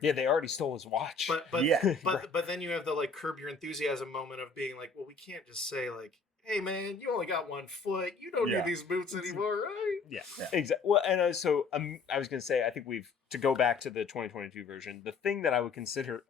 Yeah, they already stole his watch. But then you have the like Curb Your Enthusiasm moment of being like, well, we can't just say like, hey man, you only got 1 foot, you don't need these boots anymore, right? Yeah. Exactly. Well, and so I was going to say, I think to go back to the 2022 version, the thing that I would consider,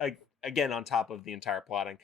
again, on top of the entire plotting,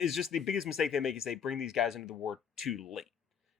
is just the biggest mistake they make is they bring these guys into the war too late,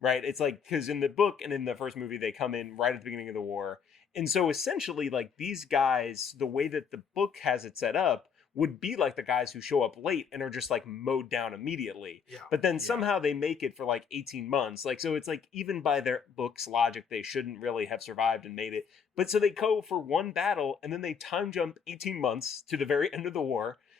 right? It's like, because in the book and in the first movie, they come in right at the beginning of the war. And so essentially, like, these guys, the way that the book has it set up, would be like the guys who show up late and are just like mowed down immediately. Yeah. But then somehow they make it for like 18 months. Like, so it's like, even by their book's logic, they shouldn't really have survived and made it. But so they go for one battle and then they time jump 18 months to the very end of the war.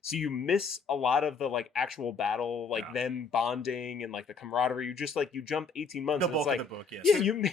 So you miss a lot of the like actual battle, like them bonding and like the camaraderie. You just like, you jump 18 months. The bulk of the book, yes.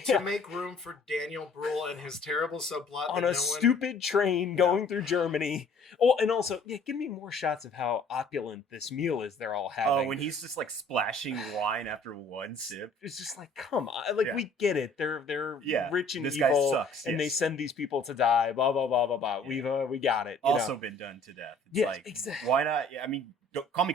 To make room for Daniel Bruhl and his terrible subplot on a stupid train going through Germany. Oh, and also, give me more shots of how opulent this meal is they're all having. Oh, when he's just like splashing wine after one sip. It's just like, come on. Like, we get it. They're rich and this evil. Guy sucks, and they send these people to die, blah, blah, blah, blah, blah. We got it. Also been done to death. It's like, exactly. Why not? I mean, don't call me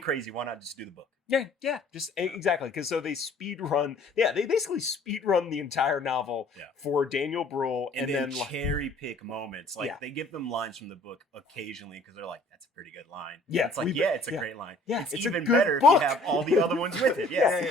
crazy. Why not just do the book? Yeah, just exactly. Because so they speed run. Yeah, they basically speed run the entire novel for Daniel Bruhl, and then cherry pick moments. Like they give them lines from the book occasionally because they're like, "That's a pretty good line." Yeah, it's like, it's a great line. Yeah, it's even better if you have all the other ones with it. Yeah.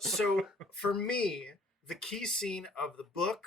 So for me, the key scene of the book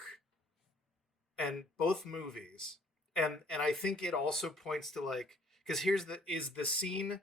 and both movies, and I think it also points to like, because is the scene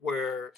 where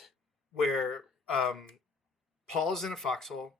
Paul is in a foxhole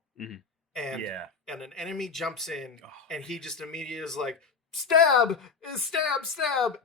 and an enemy jumps in and he just immediately is like, stab,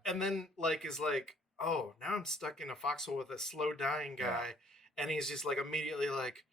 and then like is like, oh, now I'm stuck in a foxhole with a slow dying guy, and he's just like immediately like,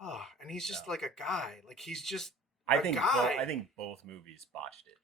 oh, and he's just like a guy, like he's just I think both movies botched it.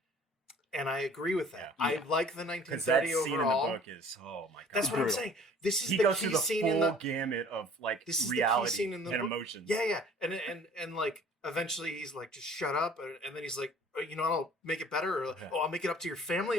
And I agree with that. I like the 1930 overall. Scene in the book is, oh my god, that's what I'm saying. This is he the goes key through the scene full in the gamut of like this is reality the key scene in the and book. emotions. Yeah, and like eventually he's like, just shut up, and then he's like, oh, you know, I'll make it better, or like, oh, I'll make it up to your family,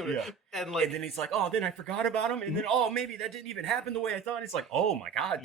and like, and then he's like, oh, then I forgot about him, and then oh, maybe that didn't even happen the way I thought. It's like, oh my god,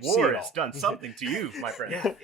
war has done something to you, my friend.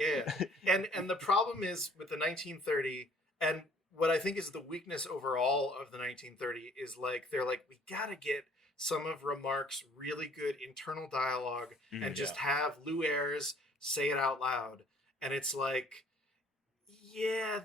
And the problem is with the 1930 and. What I think is the weakness overall of the 1930 is like, they're like, we got to get some of Remarque's really good internal dialogue and just have Lou Ayres say it out loud. And it's like,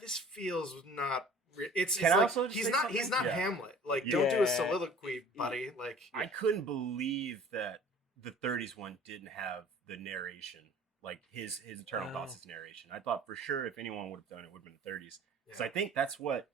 this feels not, he's not Hamlet. Like, don't do a soliloquy, buddy. Like, I couldn't believe that the 30s one didn't have the narration, like his internal thoughts, his narration. I thought for sure if anyone would have done it, would have been the 30s. Because I think that's what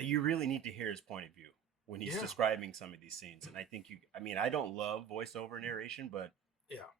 you really need to hear his point of view when he's describing some of these scenes. And I think I don't love voiceover narration, but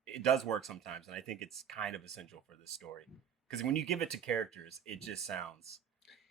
it does work sometimes. And I think it's kind of essential for this story. Because when you give it to characters, it just sounds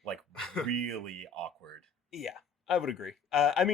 like really awkward. Yeah, I would agree. I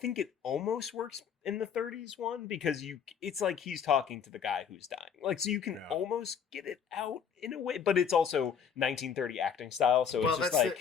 think it almost works in the 30s one because it's like he's talking to the guy who's dying. Like, so you can almost get it out in a way, but it's also 1930 acting style. So it's just like,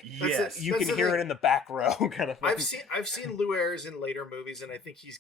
you can hear it in the back row kind of thing. I've seen Lou Ayres in later movies, and I think he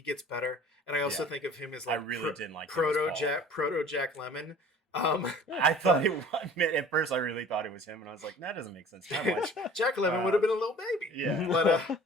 gets better. And I also think of him as like, I really didn't like proto Jack Lemmon. I thought at first I really thought it was him, and I was like, that doesn't make sense that much. Jack Lemmon would have been a little baby. Yeah.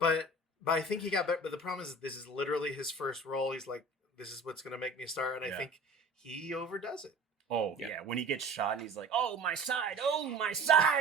But I think he got better. But the problem is, this is literally his first role. He's like, this is what's going to make me a star. And I think he overdoes it. Oh, yeah. When he gets shot and he's like, oh, my side.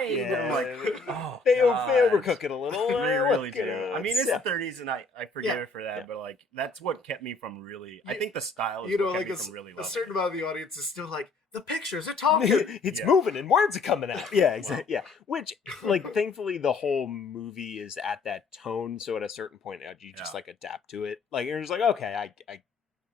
Yeah. I'm like, oh, they overcook it a little. They really do. I mean, it's the 30s, and I forgive it for that. But, like, that's what kept me from really... I think the style is what kept me from really loving a certain amount of the audience is still like, the pictures are talking. It's moving and words are coming out. Yeah, exactly. Yeah. Which, like, thankfully, the whole movie is at that tone. So at a certain point, you just, like, adapt to it. Like, you're just like, okay, I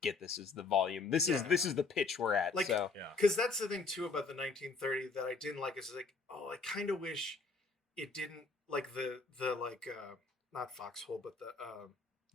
get this is the volume. This is the pitch we're at. Like, so because that's the thing too about the 1930 that I didn't like, is like, oh, I kind of wish it didn't, like the like not foxhole, but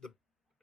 the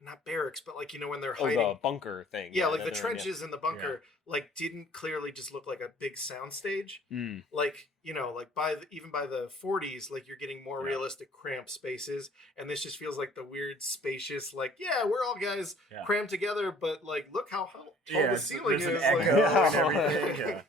not barracks, but like, when they're hiding. the bunker thing. Yeah, like the trenches in the bunker, like didn't clearly just look like a big sound stage. Like, like even by the 40s, like you're getting more realistic cramped spaces. And this just feels like the weird spacious, like, we're all guys crammed together, but like, look how tall the ceiling is. Like, and everything.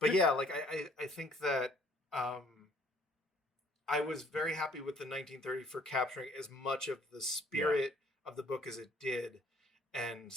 But yeah, like I think that I was very happy with the 1930 for capturing as much of the spirit of the book as it did, and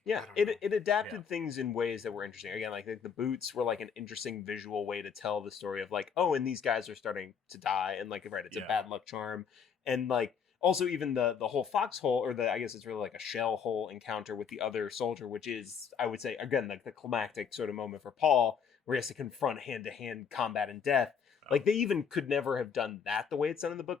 it adapted things in ways that were interesting. Again, like the boots were like an interesting visual way to tell the story of like, oh, and these guys are starting to die, and like it's a bad luck charm, and like also even the whole foxhole, or I guess it's really like a shell hole encounter with the other soldier, which is, I would say, again, like the climactic sort of moment for Paul, where he has to confront hand-to-hand combat and death. Like they even could never have done that the way it's done in the book,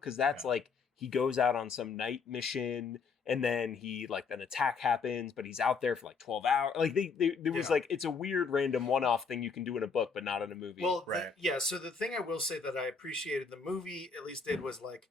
because that's like he goes out on some night mission and then an attack happens, but he's out there for like 12 hours. Like there was like, it's a weird random one-off thing you can do in a book, but not in a movie. Well, so the thing I will say that I appreciated the movie at least did was like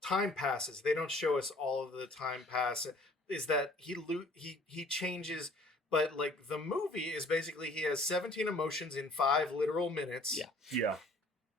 time passes. They don't show us all of the time pass. Is that he changes. But like the movie is basically he has 17 emotions in 5 literal minutes. Yeah.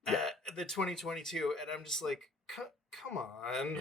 The 2022, and I'm just like, come on.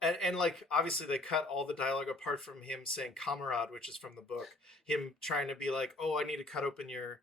And like obviously they cut all the dialogue apart from him saying "comrade," which is from the book. Him trying to be like, "Oh, I need to cut open your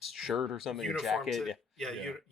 shirt or something, uniform jacket,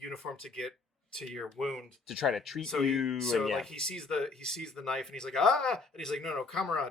uniform to get to your wound to try to treat you." So like he sees the knife and he's like, and he's like, no, comrade.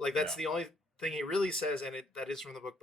Like that's the only thing he really says, and that is from the book.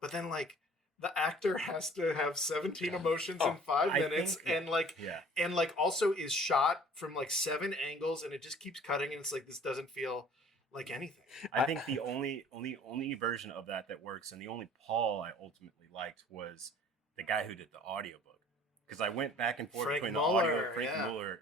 But then like the actor has to have 17 emotions in 5 minutes, and also is shot from like 7 angles, and it just keeps cutting, and it's like, this doesn't feel like anything. I think the only version of that works, and the only Paul I ultimately liked was the guy who did the audiobook, because I went back and forth between the audio. Frank Muller,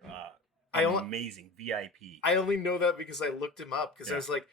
amazing VIP. I only know that because I looked him up, because I was like,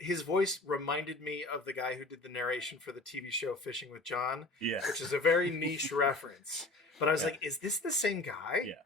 his voice reminded me of the guy who did the narration for the TV show Fishing with John, which is a very niche reference. But I was like, is this the same guy?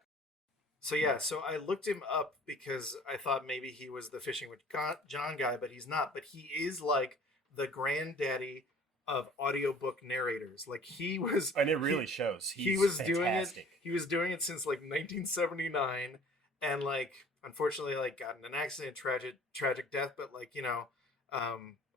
So I looked him up because I thought maybe he was the Fishing with John guy, but he's not. But he is like the granddaddy of audiobook narrators. Like he was, and it really shows. He was fantastic. Doing it. He was doing it since like 1979, and like, unfortunately, like got in an accident, tragic death, but like,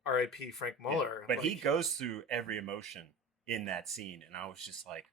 R.I.P. Frank Muller. But like, he goes through every emotion in that scene, and I was just like,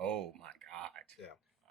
oh my god,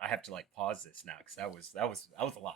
I have to like pause this now, because that was a lot.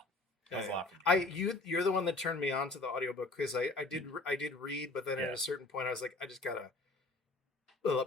That was a lot for me. You're the one that turned me on to the audiobook, because I did read, but then at a certain point I was like, I just gotta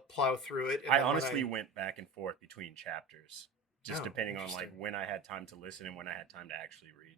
plow through it. And I honestly went back and forth between chapters, just depending on like when I had time to listen and when I had time to actually read.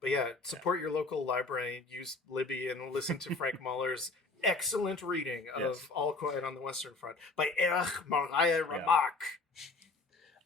But support your local library, use Libby, and listen to Frank Muller's excellent reading of All Quiet on the Western Front by Erich Maria Remarque.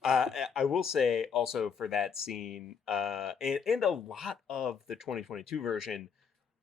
I will say also for that scene, and a lot of the 2022 version,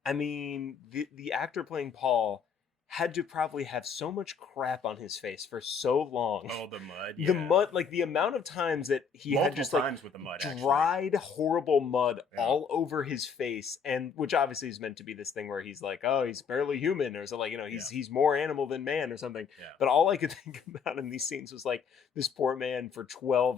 I mean, the actor playing Paul had to probably have so much crap on his face for so long. Oh, the mud. The mud, like the amount of times that he had just like with the mud, dried, horrible mud all over his face, and which obviously is meant to be this thing where he's like, oh, he's barely human, or so, like, he's more animal than man or something. But all I could think about in these scenes was like this poor man for 12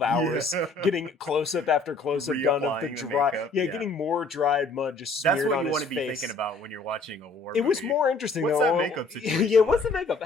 hours getting close up after close up done of the dry, getting more dried mud just smeared on his face. That's what you want to be thinking about when you're watching a war movie. It was more interesting. What's though. That makeup situation? Yeah, what's the makeup?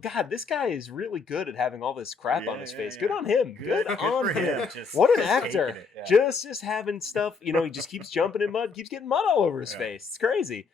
God, this guy is really good at having all this crap on his face. Good on him. Good on him. What an actor. Just having stuff, he just keeps jumping in mud, keeps getting mud all over his face. It's crazy.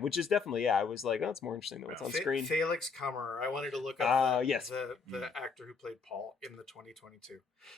Which is definitely, I was like, oh, it's more interesting than what's on screen. Felix Kammerer. I wanted to look up the actor who played Paul in the 2022.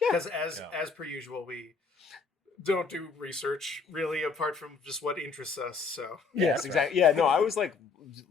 Because as per usual, we don't do research really apart from just what interests us. So yes, exactly. Yeah, no, I was like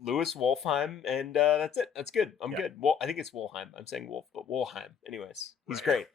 Lewis Wolfheim, and that's it. That's good. I'm good. Well, I think it's Wolfheim. I'm saying Wolf, but Wolfheim. Anyways, he's great.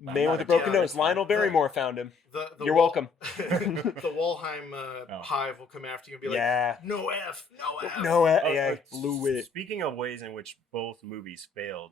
Man with a broken nose. Lionel Barrymore found him. You're welcome. The Wolfheim hive will come after you and be like, no F. Yeah, blew it. Speaking of ways in which both movies failed,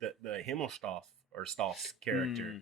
the Himmelstoff or Stoff's character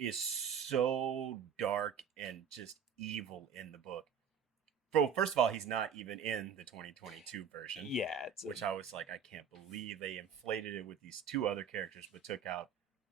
is so dark and just evil in the book. Well, first of all, he's not even in the 2022 version. Yeah, which I was like, I can't believe they inflated it with these 2 other characters, but took out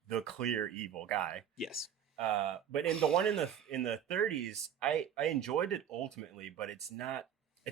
the clear evil guy. Yes. But in the one in the 30s, I enjoyed it ultimately, but it's not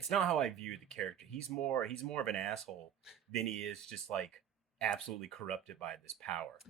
how I view the character. He's more of an asshole than he is just like absolutely corrupted by this power.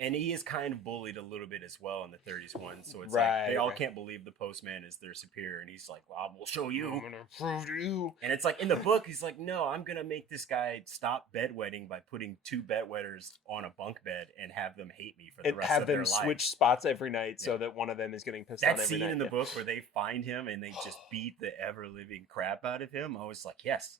And he is kind of bullied a little bit as well in the 30s one. So it's like they all can't believe the postman is their superior. And he's like, well, I will show you. I'm going to prove to you. And it's like in the book, he's like, no, I'm going to make this guy stop bedwetting by putting 2 bedwetters on a bunk bed and have them hate me for the rest of their life. And have them switch spots every night so that one of them is getting pissed on every night. That scene in the book where they find him and they just beat the ever-living crap out of him, I was like, yes.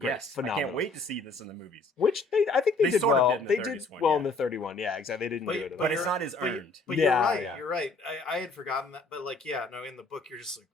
Yes, phenomenal. I can't wait to see this in the movies. Which I think they did sort well. Of did in the 30s one, in the 31. Yeah, exactly. They didn't do it. But it's not as earned. But you're right. Yeah. You're right. I had forgotten that. But like, yeah, no, in the book, you're just like,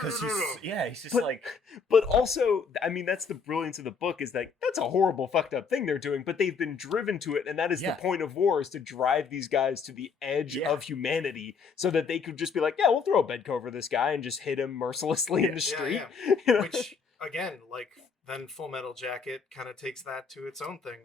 because he's just like. But also, I mean, that's the brilliance of the book is that that's a horrible, fucked up thing they're doing. But they've been driven to it, and that is the point of war: is to drive these guys to the edge of humanity, so that they could just be like, yeah, we'll throw a bed cover this guy and just hit him mercilessly in the street. Yeah. You know? Which again, like. Then Full Metal Jacket kind of takes that to its own thing.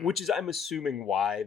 Which is, I'm assuming, why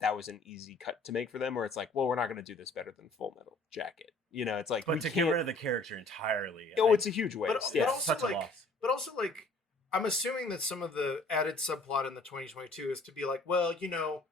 that was an easy cut to make for them, where it's like, well, we're not going to do this better than Full Metal Jacket. You know, it's like, but to get rid of the character entirely. It's a huge waste. But also, such a loss. But also, like, I'm assuming that some of the added subplot in the 2022 is to be like, well, you know,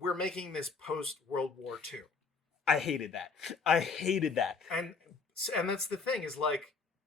we're making this post World War II. I hated that. And that's the thing is like.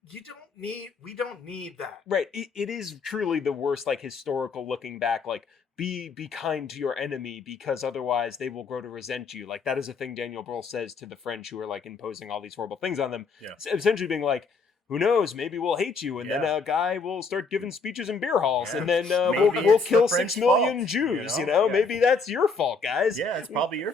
We don't need that. Right. It is truly the worst, like, historical looking back, like, be kind to your enemy because otherwise they will grow to resent you. Like, that is a thing Daniel Brühl says to the French who are, like, imposing all these horrible things on them. Yeah. Essentially being like, who knows, maybe we'll hate you. And then a guy will start giving speeces in beer halls. And then we'll kill 6 million fault, Jews, you know? Maybe that's your fault, guys. Yeah, it's probably your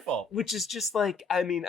fault. Which is just like, I mean,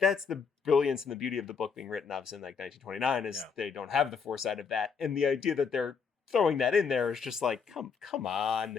that's the brilliance and the beauty of the book being written, obviously, in like 1929, is they don't have the foresight of that. And the idea that they're throwing that in there is just like, come on.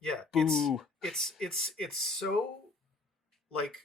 Yeah. Boo. It's so, like,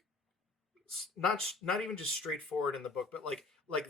not even just straightforward in the book, but like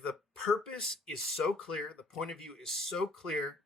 the purpose is so clear, the point of view is so clear,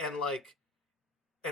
and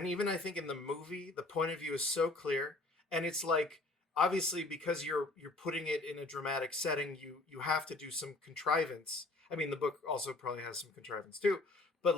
even I think in the movie the point of view is so clear, and it's like obviously because you're putting it in a dramatic setting, you have to do some contrivance. I mean, the book also probably has some contrivance too, but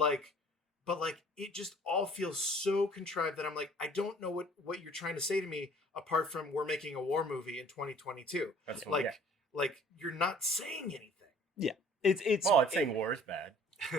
it just all feels so contrived that I'm like, I don't know what you're trying to say to me apart from we're making a war movie in 2022. That's like you're not saying anything. Yeah, it's saying war is bad.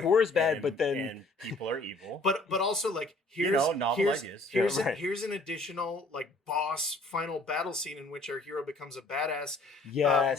War is bad, but then people are evil. But also like here's an additional like boss final battle scene in which our hero becomes a badass,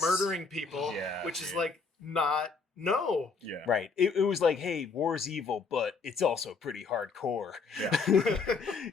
murdering people, which is like not. No. Yeah. Right. It was like, hey, war's evil, but it's also pretty hardcore. Yeah.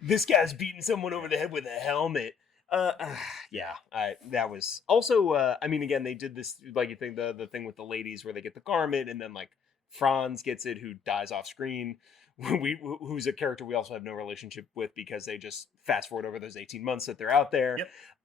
This guy's beating someone over the head with a helmet. That was also, I mean, again, they did this, like, you think the thing with the ladies where they get the garment and then like Franz gets it, who dies off screen, who's a character we also have no relationship with because they just fast forward over those 18 months that they're out there.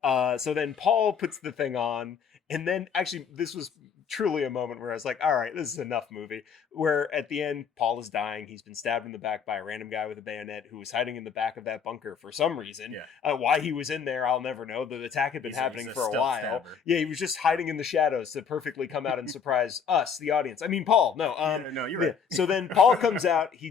Yep. So then Paul puts the thing on, and then actually this was truly a moment where I was like, all right, this is enough movie, where at the end, Paul is dying. He's been stabbed in the back by a random guy with a bayonet who was hiding in the back of that bunker for some reason. Yeah. Why he was in there, I'll never know. The attack had been happening for a while. Stabber. Yeah, he was just hiding in the shadows to perfectly come out and surprise us, the audience. I mean, Paul, no. No, you're right. So then Paul comes out, he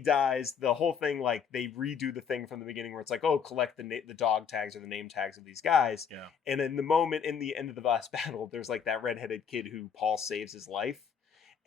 dies. The whole thing, like, they redo the thing from the beginning where it's like, oh, collect the dog tags or the name tags of these guys. Yeah. And in the moment, in the end of the last battle, there's like that redheaded kid who Paul saves his life,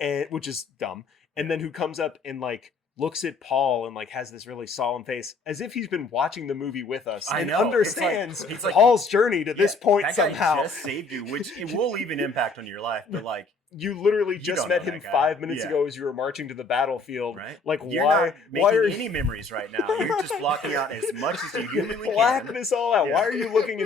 and which is dumb, and then who comes up and like looks at Paul and like has this really solemn face as if he's been watching the movie with us and understands it's like Paul's journey to this point that somehow. Guy just saved you, which it will leave an impact on your life, but like you literally just met him 5 minutes ago as you were marching to the battlefield. Right? Like, you're not making any memories right now. You're just blocking out as much as you humanly can. Black this all out. Yeah. Why are you looking at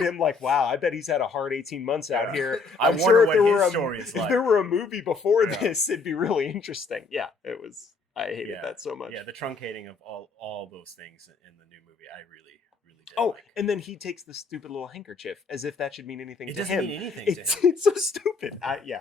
him like, wow, I bet he's had a hard 18 months out here. I wonder what his story is like. If there were a movie before this, it'd be really interesting. Yeah, it was. I hated that so much. Yeah, the truncating of all those things in the new movie, I really, really did. Oh, and then he takes the stupid little handkerchief as if that should mean anything it to doesn't him. mean anything to him. It's so stupid. Yeah.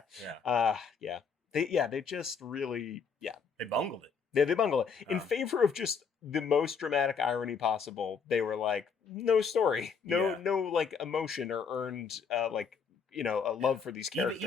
Yeah. They just really, They bungled it. They bungle it. In favor of just the most dramatic irony possible, they were like, no story, no like emotion or earned like, you know, a love for these characters.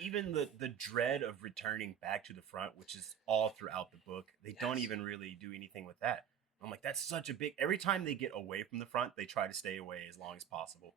Even the dread of returning back to the front, which is all throughout the book, they don't even really do anything with that. I'm like, that's such a big. Every time they get away from the front, they try to stay away as long as possible.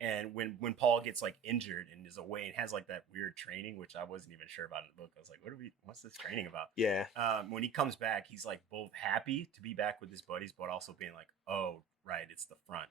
And when Paul gets like injured and is away and has like that weird training, which I wasn't even sure about in the book, I was like, what's this training about? Yeah. When he comes back, he's like both happy to be back with his buddies, but also being like, oh, right, it's the front.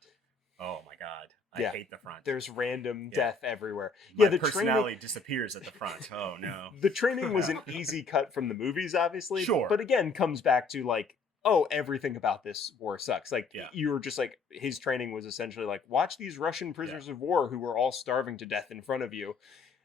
Oh my God, I hate the front. There's random death everywhere. My personality disappears at the front. Oh no. The training was an easy cut from the movies, obviously. Sure. But again, comes back to like, oh, everything about this war sucks. Like you were just like, his training was essentially like, watch these Russian prisoners of war who were all starving to death in front of you.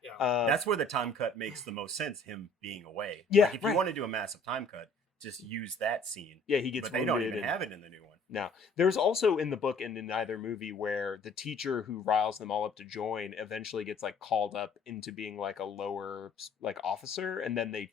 Yeah. That's where the time cut makes the most sense, him being away. Yeah. Like if you want to do a massive time cut, just use that scene. Yeah, he gets. But they don't even have it in the new one. No, there's also in the book and in either movie where the teacher who riles them all up to join eventually gets like called up into being like a lower like officer, and then they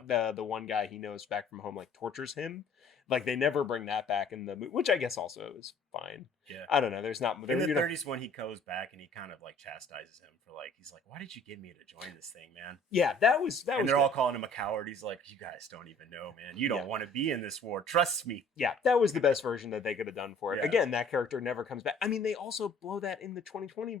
the one guy he knows back from home like tortures him. Like they never bring that back in the movie, which I guess also is fine. Yeah, I don't know. There's not in the 30s when he goes back and he kind of like chastises him for like he's like, why did you get me to join this thing, man? Yeah, that was. And they're all calling him a coward. He's like, you guys don't even know, man. You don't want to be in this war. Trust me. Yeah, that was the best version that they could have done for it. Yeah. Again, that character never comes back. I mean, they also blow that in the 2020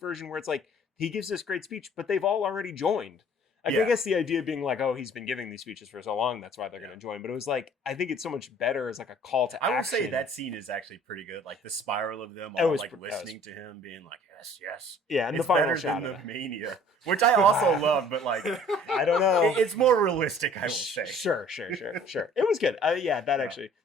version where it's like he gives this great speech, but they've all already joined. I guess the idea being like, oh, he's been giving these speeches for so long, that's why they're going to join. But it was like, I think it's so much better as like a call to action. I would say that scene is actually pretty good. Like the spiral of them all like listening to him, being like, yes, yes. Yeah, and it's the final better shot than the mania, which I also love, but like, I don't know. It's more realistic, I will say. Sure. It was good. Actually,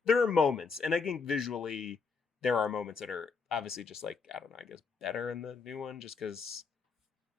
there are moments. And I think visually, there are moments that are obviously just like, I don't know, I guess better in the new one just because...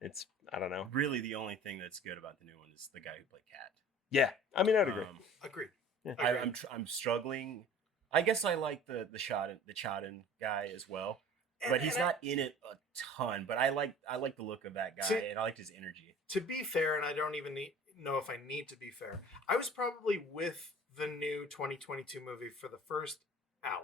It's, I don't know. Really, the only thing that's good about the new one is the guy who played Cat. Yeah, I mean, I'd agree. Agreed. Yeah. I'm struggling. I guess I like the Chadin guy as well, but he's not in it a ton. But I like the look of that guy, and I liked his energy. To be fair, and I don't even know if I need to be fair, I was probably with the new 2022 movie for the first hour.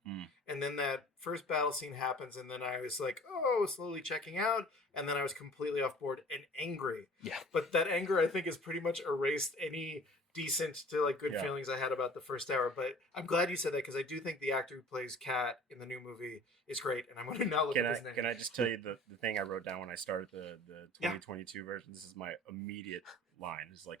And then that first battle scene happens, and then I was like, oh, slowly checking out, and then I was completely off board and angry. Yeah. But that anger, I think, has pretty much erased any decent to like good feelings I had about the first hour. But I'm glad you said that because I do think the actor who plays Cat in the new movie is great, and I'm going to now look at his name. Can I just tell you the thing I wrote down when I started the 2022 version? This is my immediate line. It's like,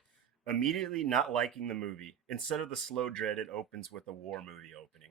immediately not liking the movie. Instead of the slow dread, it opens with a war movie opening.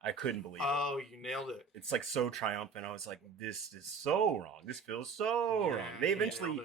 I couldn't believe it. Oh, you nailed it. It's like so triumphant. I was like, this is so wrong. This feels so wrong. They eventually,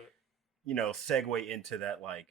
segue into that, like,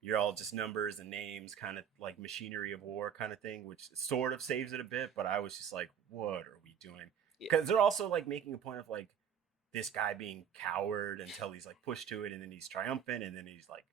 you're all just numbers and names, kind of like machinery of war kind of thing, which sort of saves it a bit. But I was just like, what are we doing? Because they're also like making a point of like this guy being coward until he's like pushed to it. And then he's triumphant. And then he's like,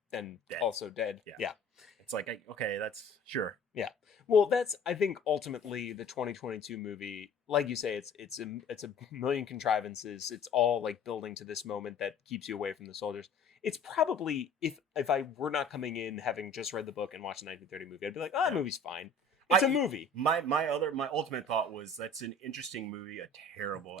and also dead. Yeah. It's like, okay, that's sure. Yeah. Well, that's, I think, ultimately the 2022 movie, like you say, it's a million contrivances. It's all like building to this moment that keeps you away from the soldiers. It's probably, if I were not coming in having just read the book and watched the 1930 movie, I'd be like, oh, that movie's fine. It's a movie. My ultimate thought was that's an interesting movie, a terrible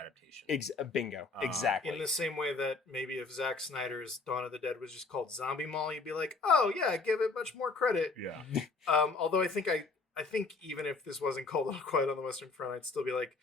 adaptation. Bingo. Exactly. In the same way that maybe if Zack Snyder's Dawn of the Dead was just called Zombie Mall, you'd be like, oh yeah, give it much more credit. Yeah. Although I think even if this wasn't called All Quiet on the Western Front, I'd still be like,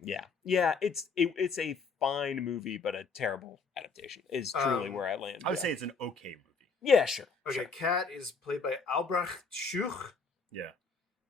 yeah. It's a fine movie, but a terrible adaptation is truly where I land. I would say it's an okay movie. Yeah, sure. Okay, sure. Cat is played by Albrecht Schuch. Yeah.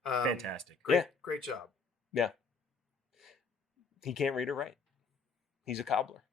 Fantastic. Great job. Yeah. He can't read or write. He's a cobbler.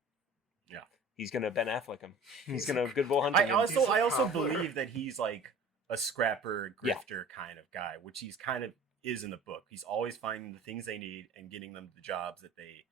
Yeah. He's going to Ben Affleck him. He's going to Good Bull Hunting him. I also believe that he's like a scrapper, grifter kind of guy, which he's kind of is in the book. He's always finding the things they need and getting them the jobs that they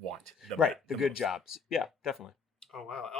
want. The good jobs. Yeah, definitely. Oh, wow.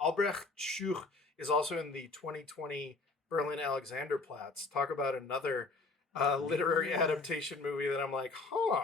Albrecht Schuch is also in the 2020 Berlin Alexanderplatz. Talk about another literary adaptation movie that I'm like, huh.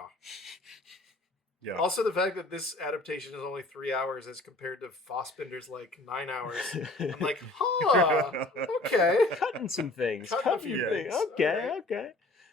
Yeah. Also, the fact that this adaptation is only 3 hours as compared to Fassbinder's like 9 hours. I'm like, huh. Okay. Cutting some things. Cutting a few things. Okay, All right. okay.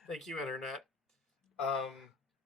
Thank you, Internet.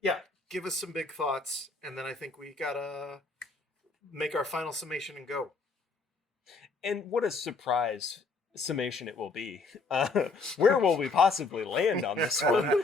Yeah, give us some big thoughts, and then I think we gotta make our final summation and go. And what a surprise summation it will be. Where will we possibly land on this one?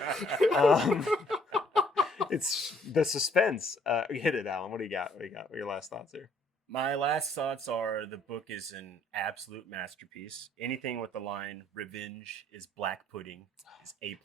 It's the suspense. Hit it, Alan. What do you got? What are your last thoughts here? My last thoughts are the book is an absolute masterpiece. Anything with the line "revenge is black pudding" is A+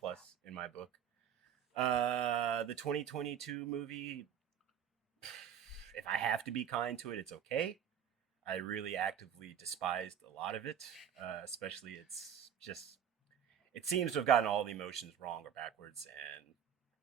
in my book. The 2022 movie, if I have to be kind to it, it's okay. I really actively despised a lot of it, especially it seems to have gotten all the emotions wrong or backwards and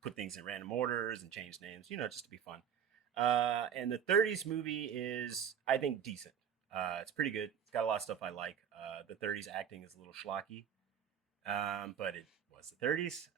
put things in random orders and change names, just to be fun. And the 30s movie is, I think, decent. It's pretty good. It's got a lot of stuff I like. The 30s acting is a little schlocky, but it was the 30s.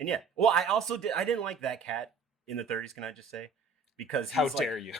And yeah, well, I didn't like that cat in the 30s, can I just say? Because how dare you?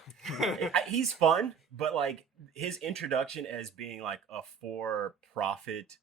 He's fun, but like his introduction as being like a for-profit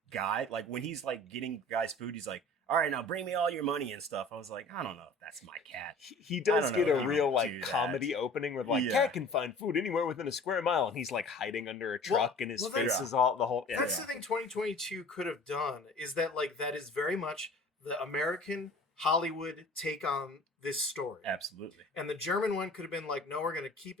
guy, like when he's like getting guys food, he's like, all right, now bring me all your money and stuff. I was like, I don't know if that's my cat. He does get a real like comedy opening with like, cat can find food anywhere within a square mile, and he's like hiding under a truck, and his face is all the whole. That's the thing 2022 could have done, is that like that is very much the American Hollywood take on this story. Absolutely. And the German one could have been like, no, we're going to keep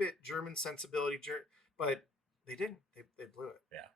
it German sensibility, but they didn't. They blew it. Yeah.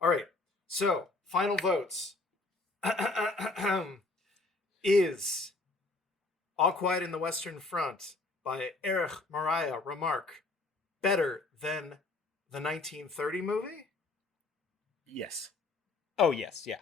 All right. So, final votes. Is All Quiet in the Western Front by Erich Maria Remarque better than the 1930 movie? Yes. Oh, yes. Yeah.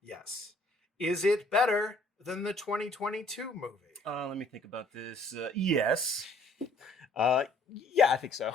Yes. Is it better than the 2022 movie? Let me think about this. Yes. Yeah, I think so.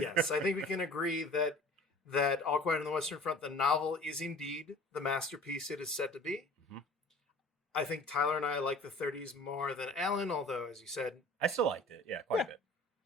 Yes, I think we can agree that All Quiet on the Western Front, the novel, is indeed the masterpiece it is said to be. Mm-hmm. I think Tyler and I like the 30s more than Allan, although, as you said, I still liked it. Yeah, quite a bit.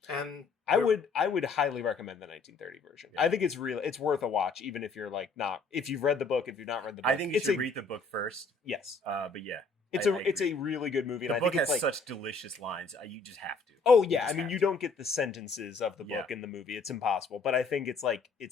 And I would highly recommend the 1930 version. Yeah. I think it's worth a watch, even if you're like not, if you've read the book, if you've not read the book. I think you should read the book first. Yes. But yeah. It's a really good movie. The and book I think has it's like, such delicious lines. You just have to. Oh yeah, I mean you don't get the sentences of the book in the movie. It's impossible. But I think it's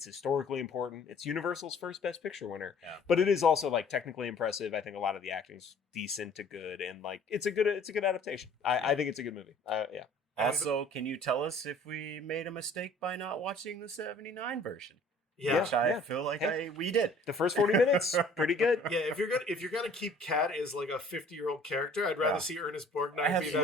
historically important. It's Universal's first Best Picture winner. Yeah. But it is also like technically impressive. I think a lot of the acting's decent to good, and like it's a good adaptation. I think it's a good movie. Yeah. Also, can you tell us if we made a mistake by not watching the 79 version? Yeah, which I feel like we did. The first 40 minutes, pretty good. Yeah, if you're gonna keep Cat as like a 50-year-old character, I'd rather see Ernest Borgnine be that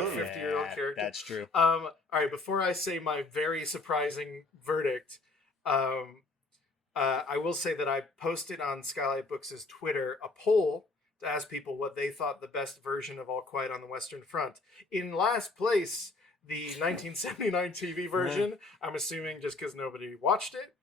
50-year-old character. That's true. All right, before I say my very surprising verdict, I will say that I posted on Skylight Books' Twitter a poll to ask people what they thought the best version of All Quiet on the Western Front. In last place, the 1979 TV version. I'm assuming just because nobody watched it.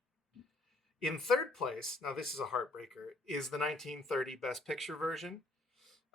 In third place, now this is a heartbreaker, is the 1930 Best Picture version,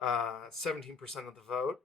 17% of the vote.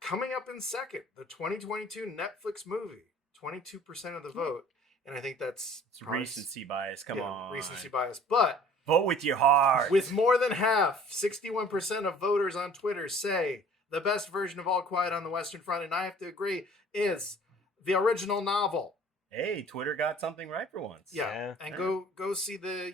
Coming up in second, the 2022 Netflix movie, 22% of the vote. And I think that's recency bias. Come on. Recency bias. But vote with your heart. With more than half, 61% of voters on Twitter say the best version of All Quiet on the Western Front, and I have to agree, is the original novel. Hey, Twitter got something right for once. Yeah. And go see the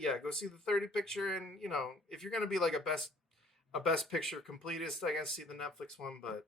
30 picture, and if you're gonna be like a best picture completist, I guess see the Netflix one, but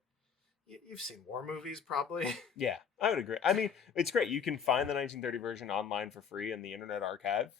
you've seen war movies probably. Yeah, I would agree. I mean, it's great. You can find the 1930 version online for free in the Internet Archive.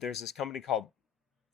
There's this company called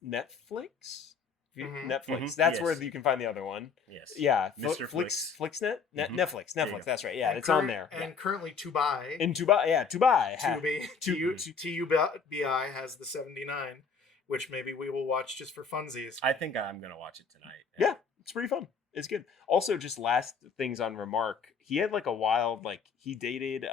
Netflix. Mm-hmm. Netflix. Mm-hmm. That's where you can find the other one. Yes. Yeah. Mr. Flixnet? Mm-hmm. Netflix. That's right. Yeah, and it's on there. And currently Tubi. Tubi. Tubi has the 79, which maybe we will watch just for funsies. I think I'm going to watch it tonight. Yeah, it's pretty fun. It's good. Also, just last things on Remarque. He had like a wild, he dated,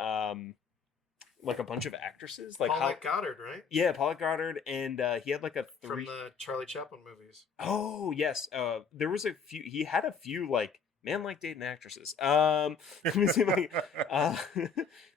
like a bunch of actresses, like Paulette Goddard, right? Yeah, Paulette Goddard, and he had like a from the Charlie Chaplin movies. Oh yes, there was a few. He had a few like man like dating actresses. Let me see but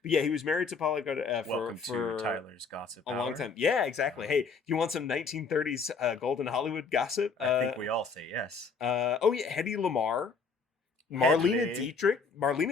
yeah, he was married to Paulette Goddard Welcome for to Tyler's Gossip a Hour. long time. Yeah, exactly. Hey, you want some 1930s golden Hollywood gossip? I think we all say yes. Oh yeah, Hedy Lamarr. Marlene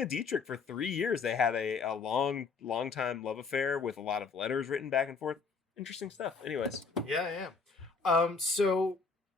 Dietrich for 3 years. They had a long time love affair with a lot of letters written back and forth. Interesting stuff. Anyways. Yeah. So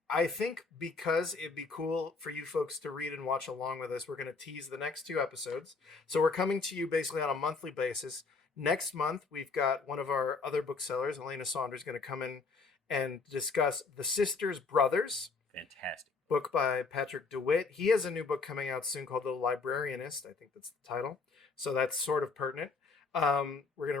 I think because it'd be cool for you folks to read and watch along with us, we're going to tease the next 2 episodes. So we're coming to you basically on a monthly basis. Next month, we've got one of our other booksellers, Elena Saunders, going to come in and discuss The Sisters Brothers. Fantastic. Book by Patrick DeWitt. He has a new book coming out soon called The Librarianist. I think that's the title. So that's sort of pertinent. We're going to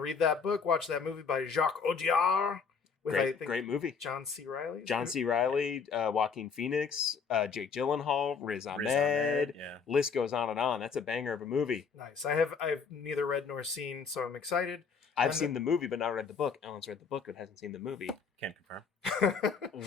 read that book, watch that movie by Jacques Audiard. Great movie. John C. Reilly, Joaquin Phoenix, Jake Gyllenhaal, Riz Ahmed. Yeah. List goes on and on. That's a banger of a movie. Nice. I've neither read nor seen, so I'm excited. I've seen the movie, but not read the book. Alan's read the book, but hasn't seen the movie. Can confirm.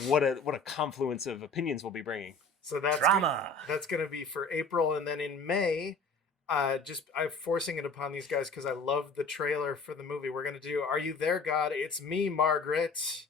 What a confluence of opinions we'll be bringing. So that's drama. That's going to be for April, and then in May, I'm forcing it upon these guys because I love the trailer for the movie. We're going to do Are You There, God? It's Me, Margaret.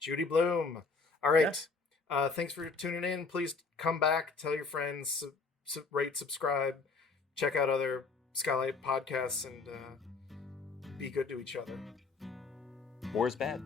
Judy Blume. All right. Yeah. Thanks for tuning in. Please come back. Tell your friends. Rate, subscribe. Check out other Skylight podcasts, and be good to each other. War's bad.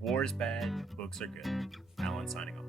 War's bad. Books are good. Allan signing off.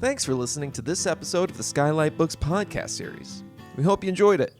Thanks for listening to this episode of the Skylight Books podcast series. We hope you enjoyed it.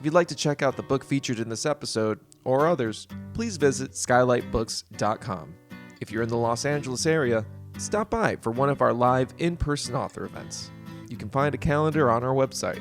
If you'd like to check out the book featured in this episode, or others, please visit skylightbooks.com. If you're in the Los Angeles area, stop by for one of our live in-person author events. You can find a calendar on our website.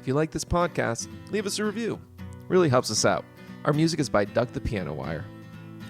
If you like this podcast, leave us a review. Really helps us out. Our music is by Duck the Piano Wire.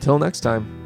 Till next time.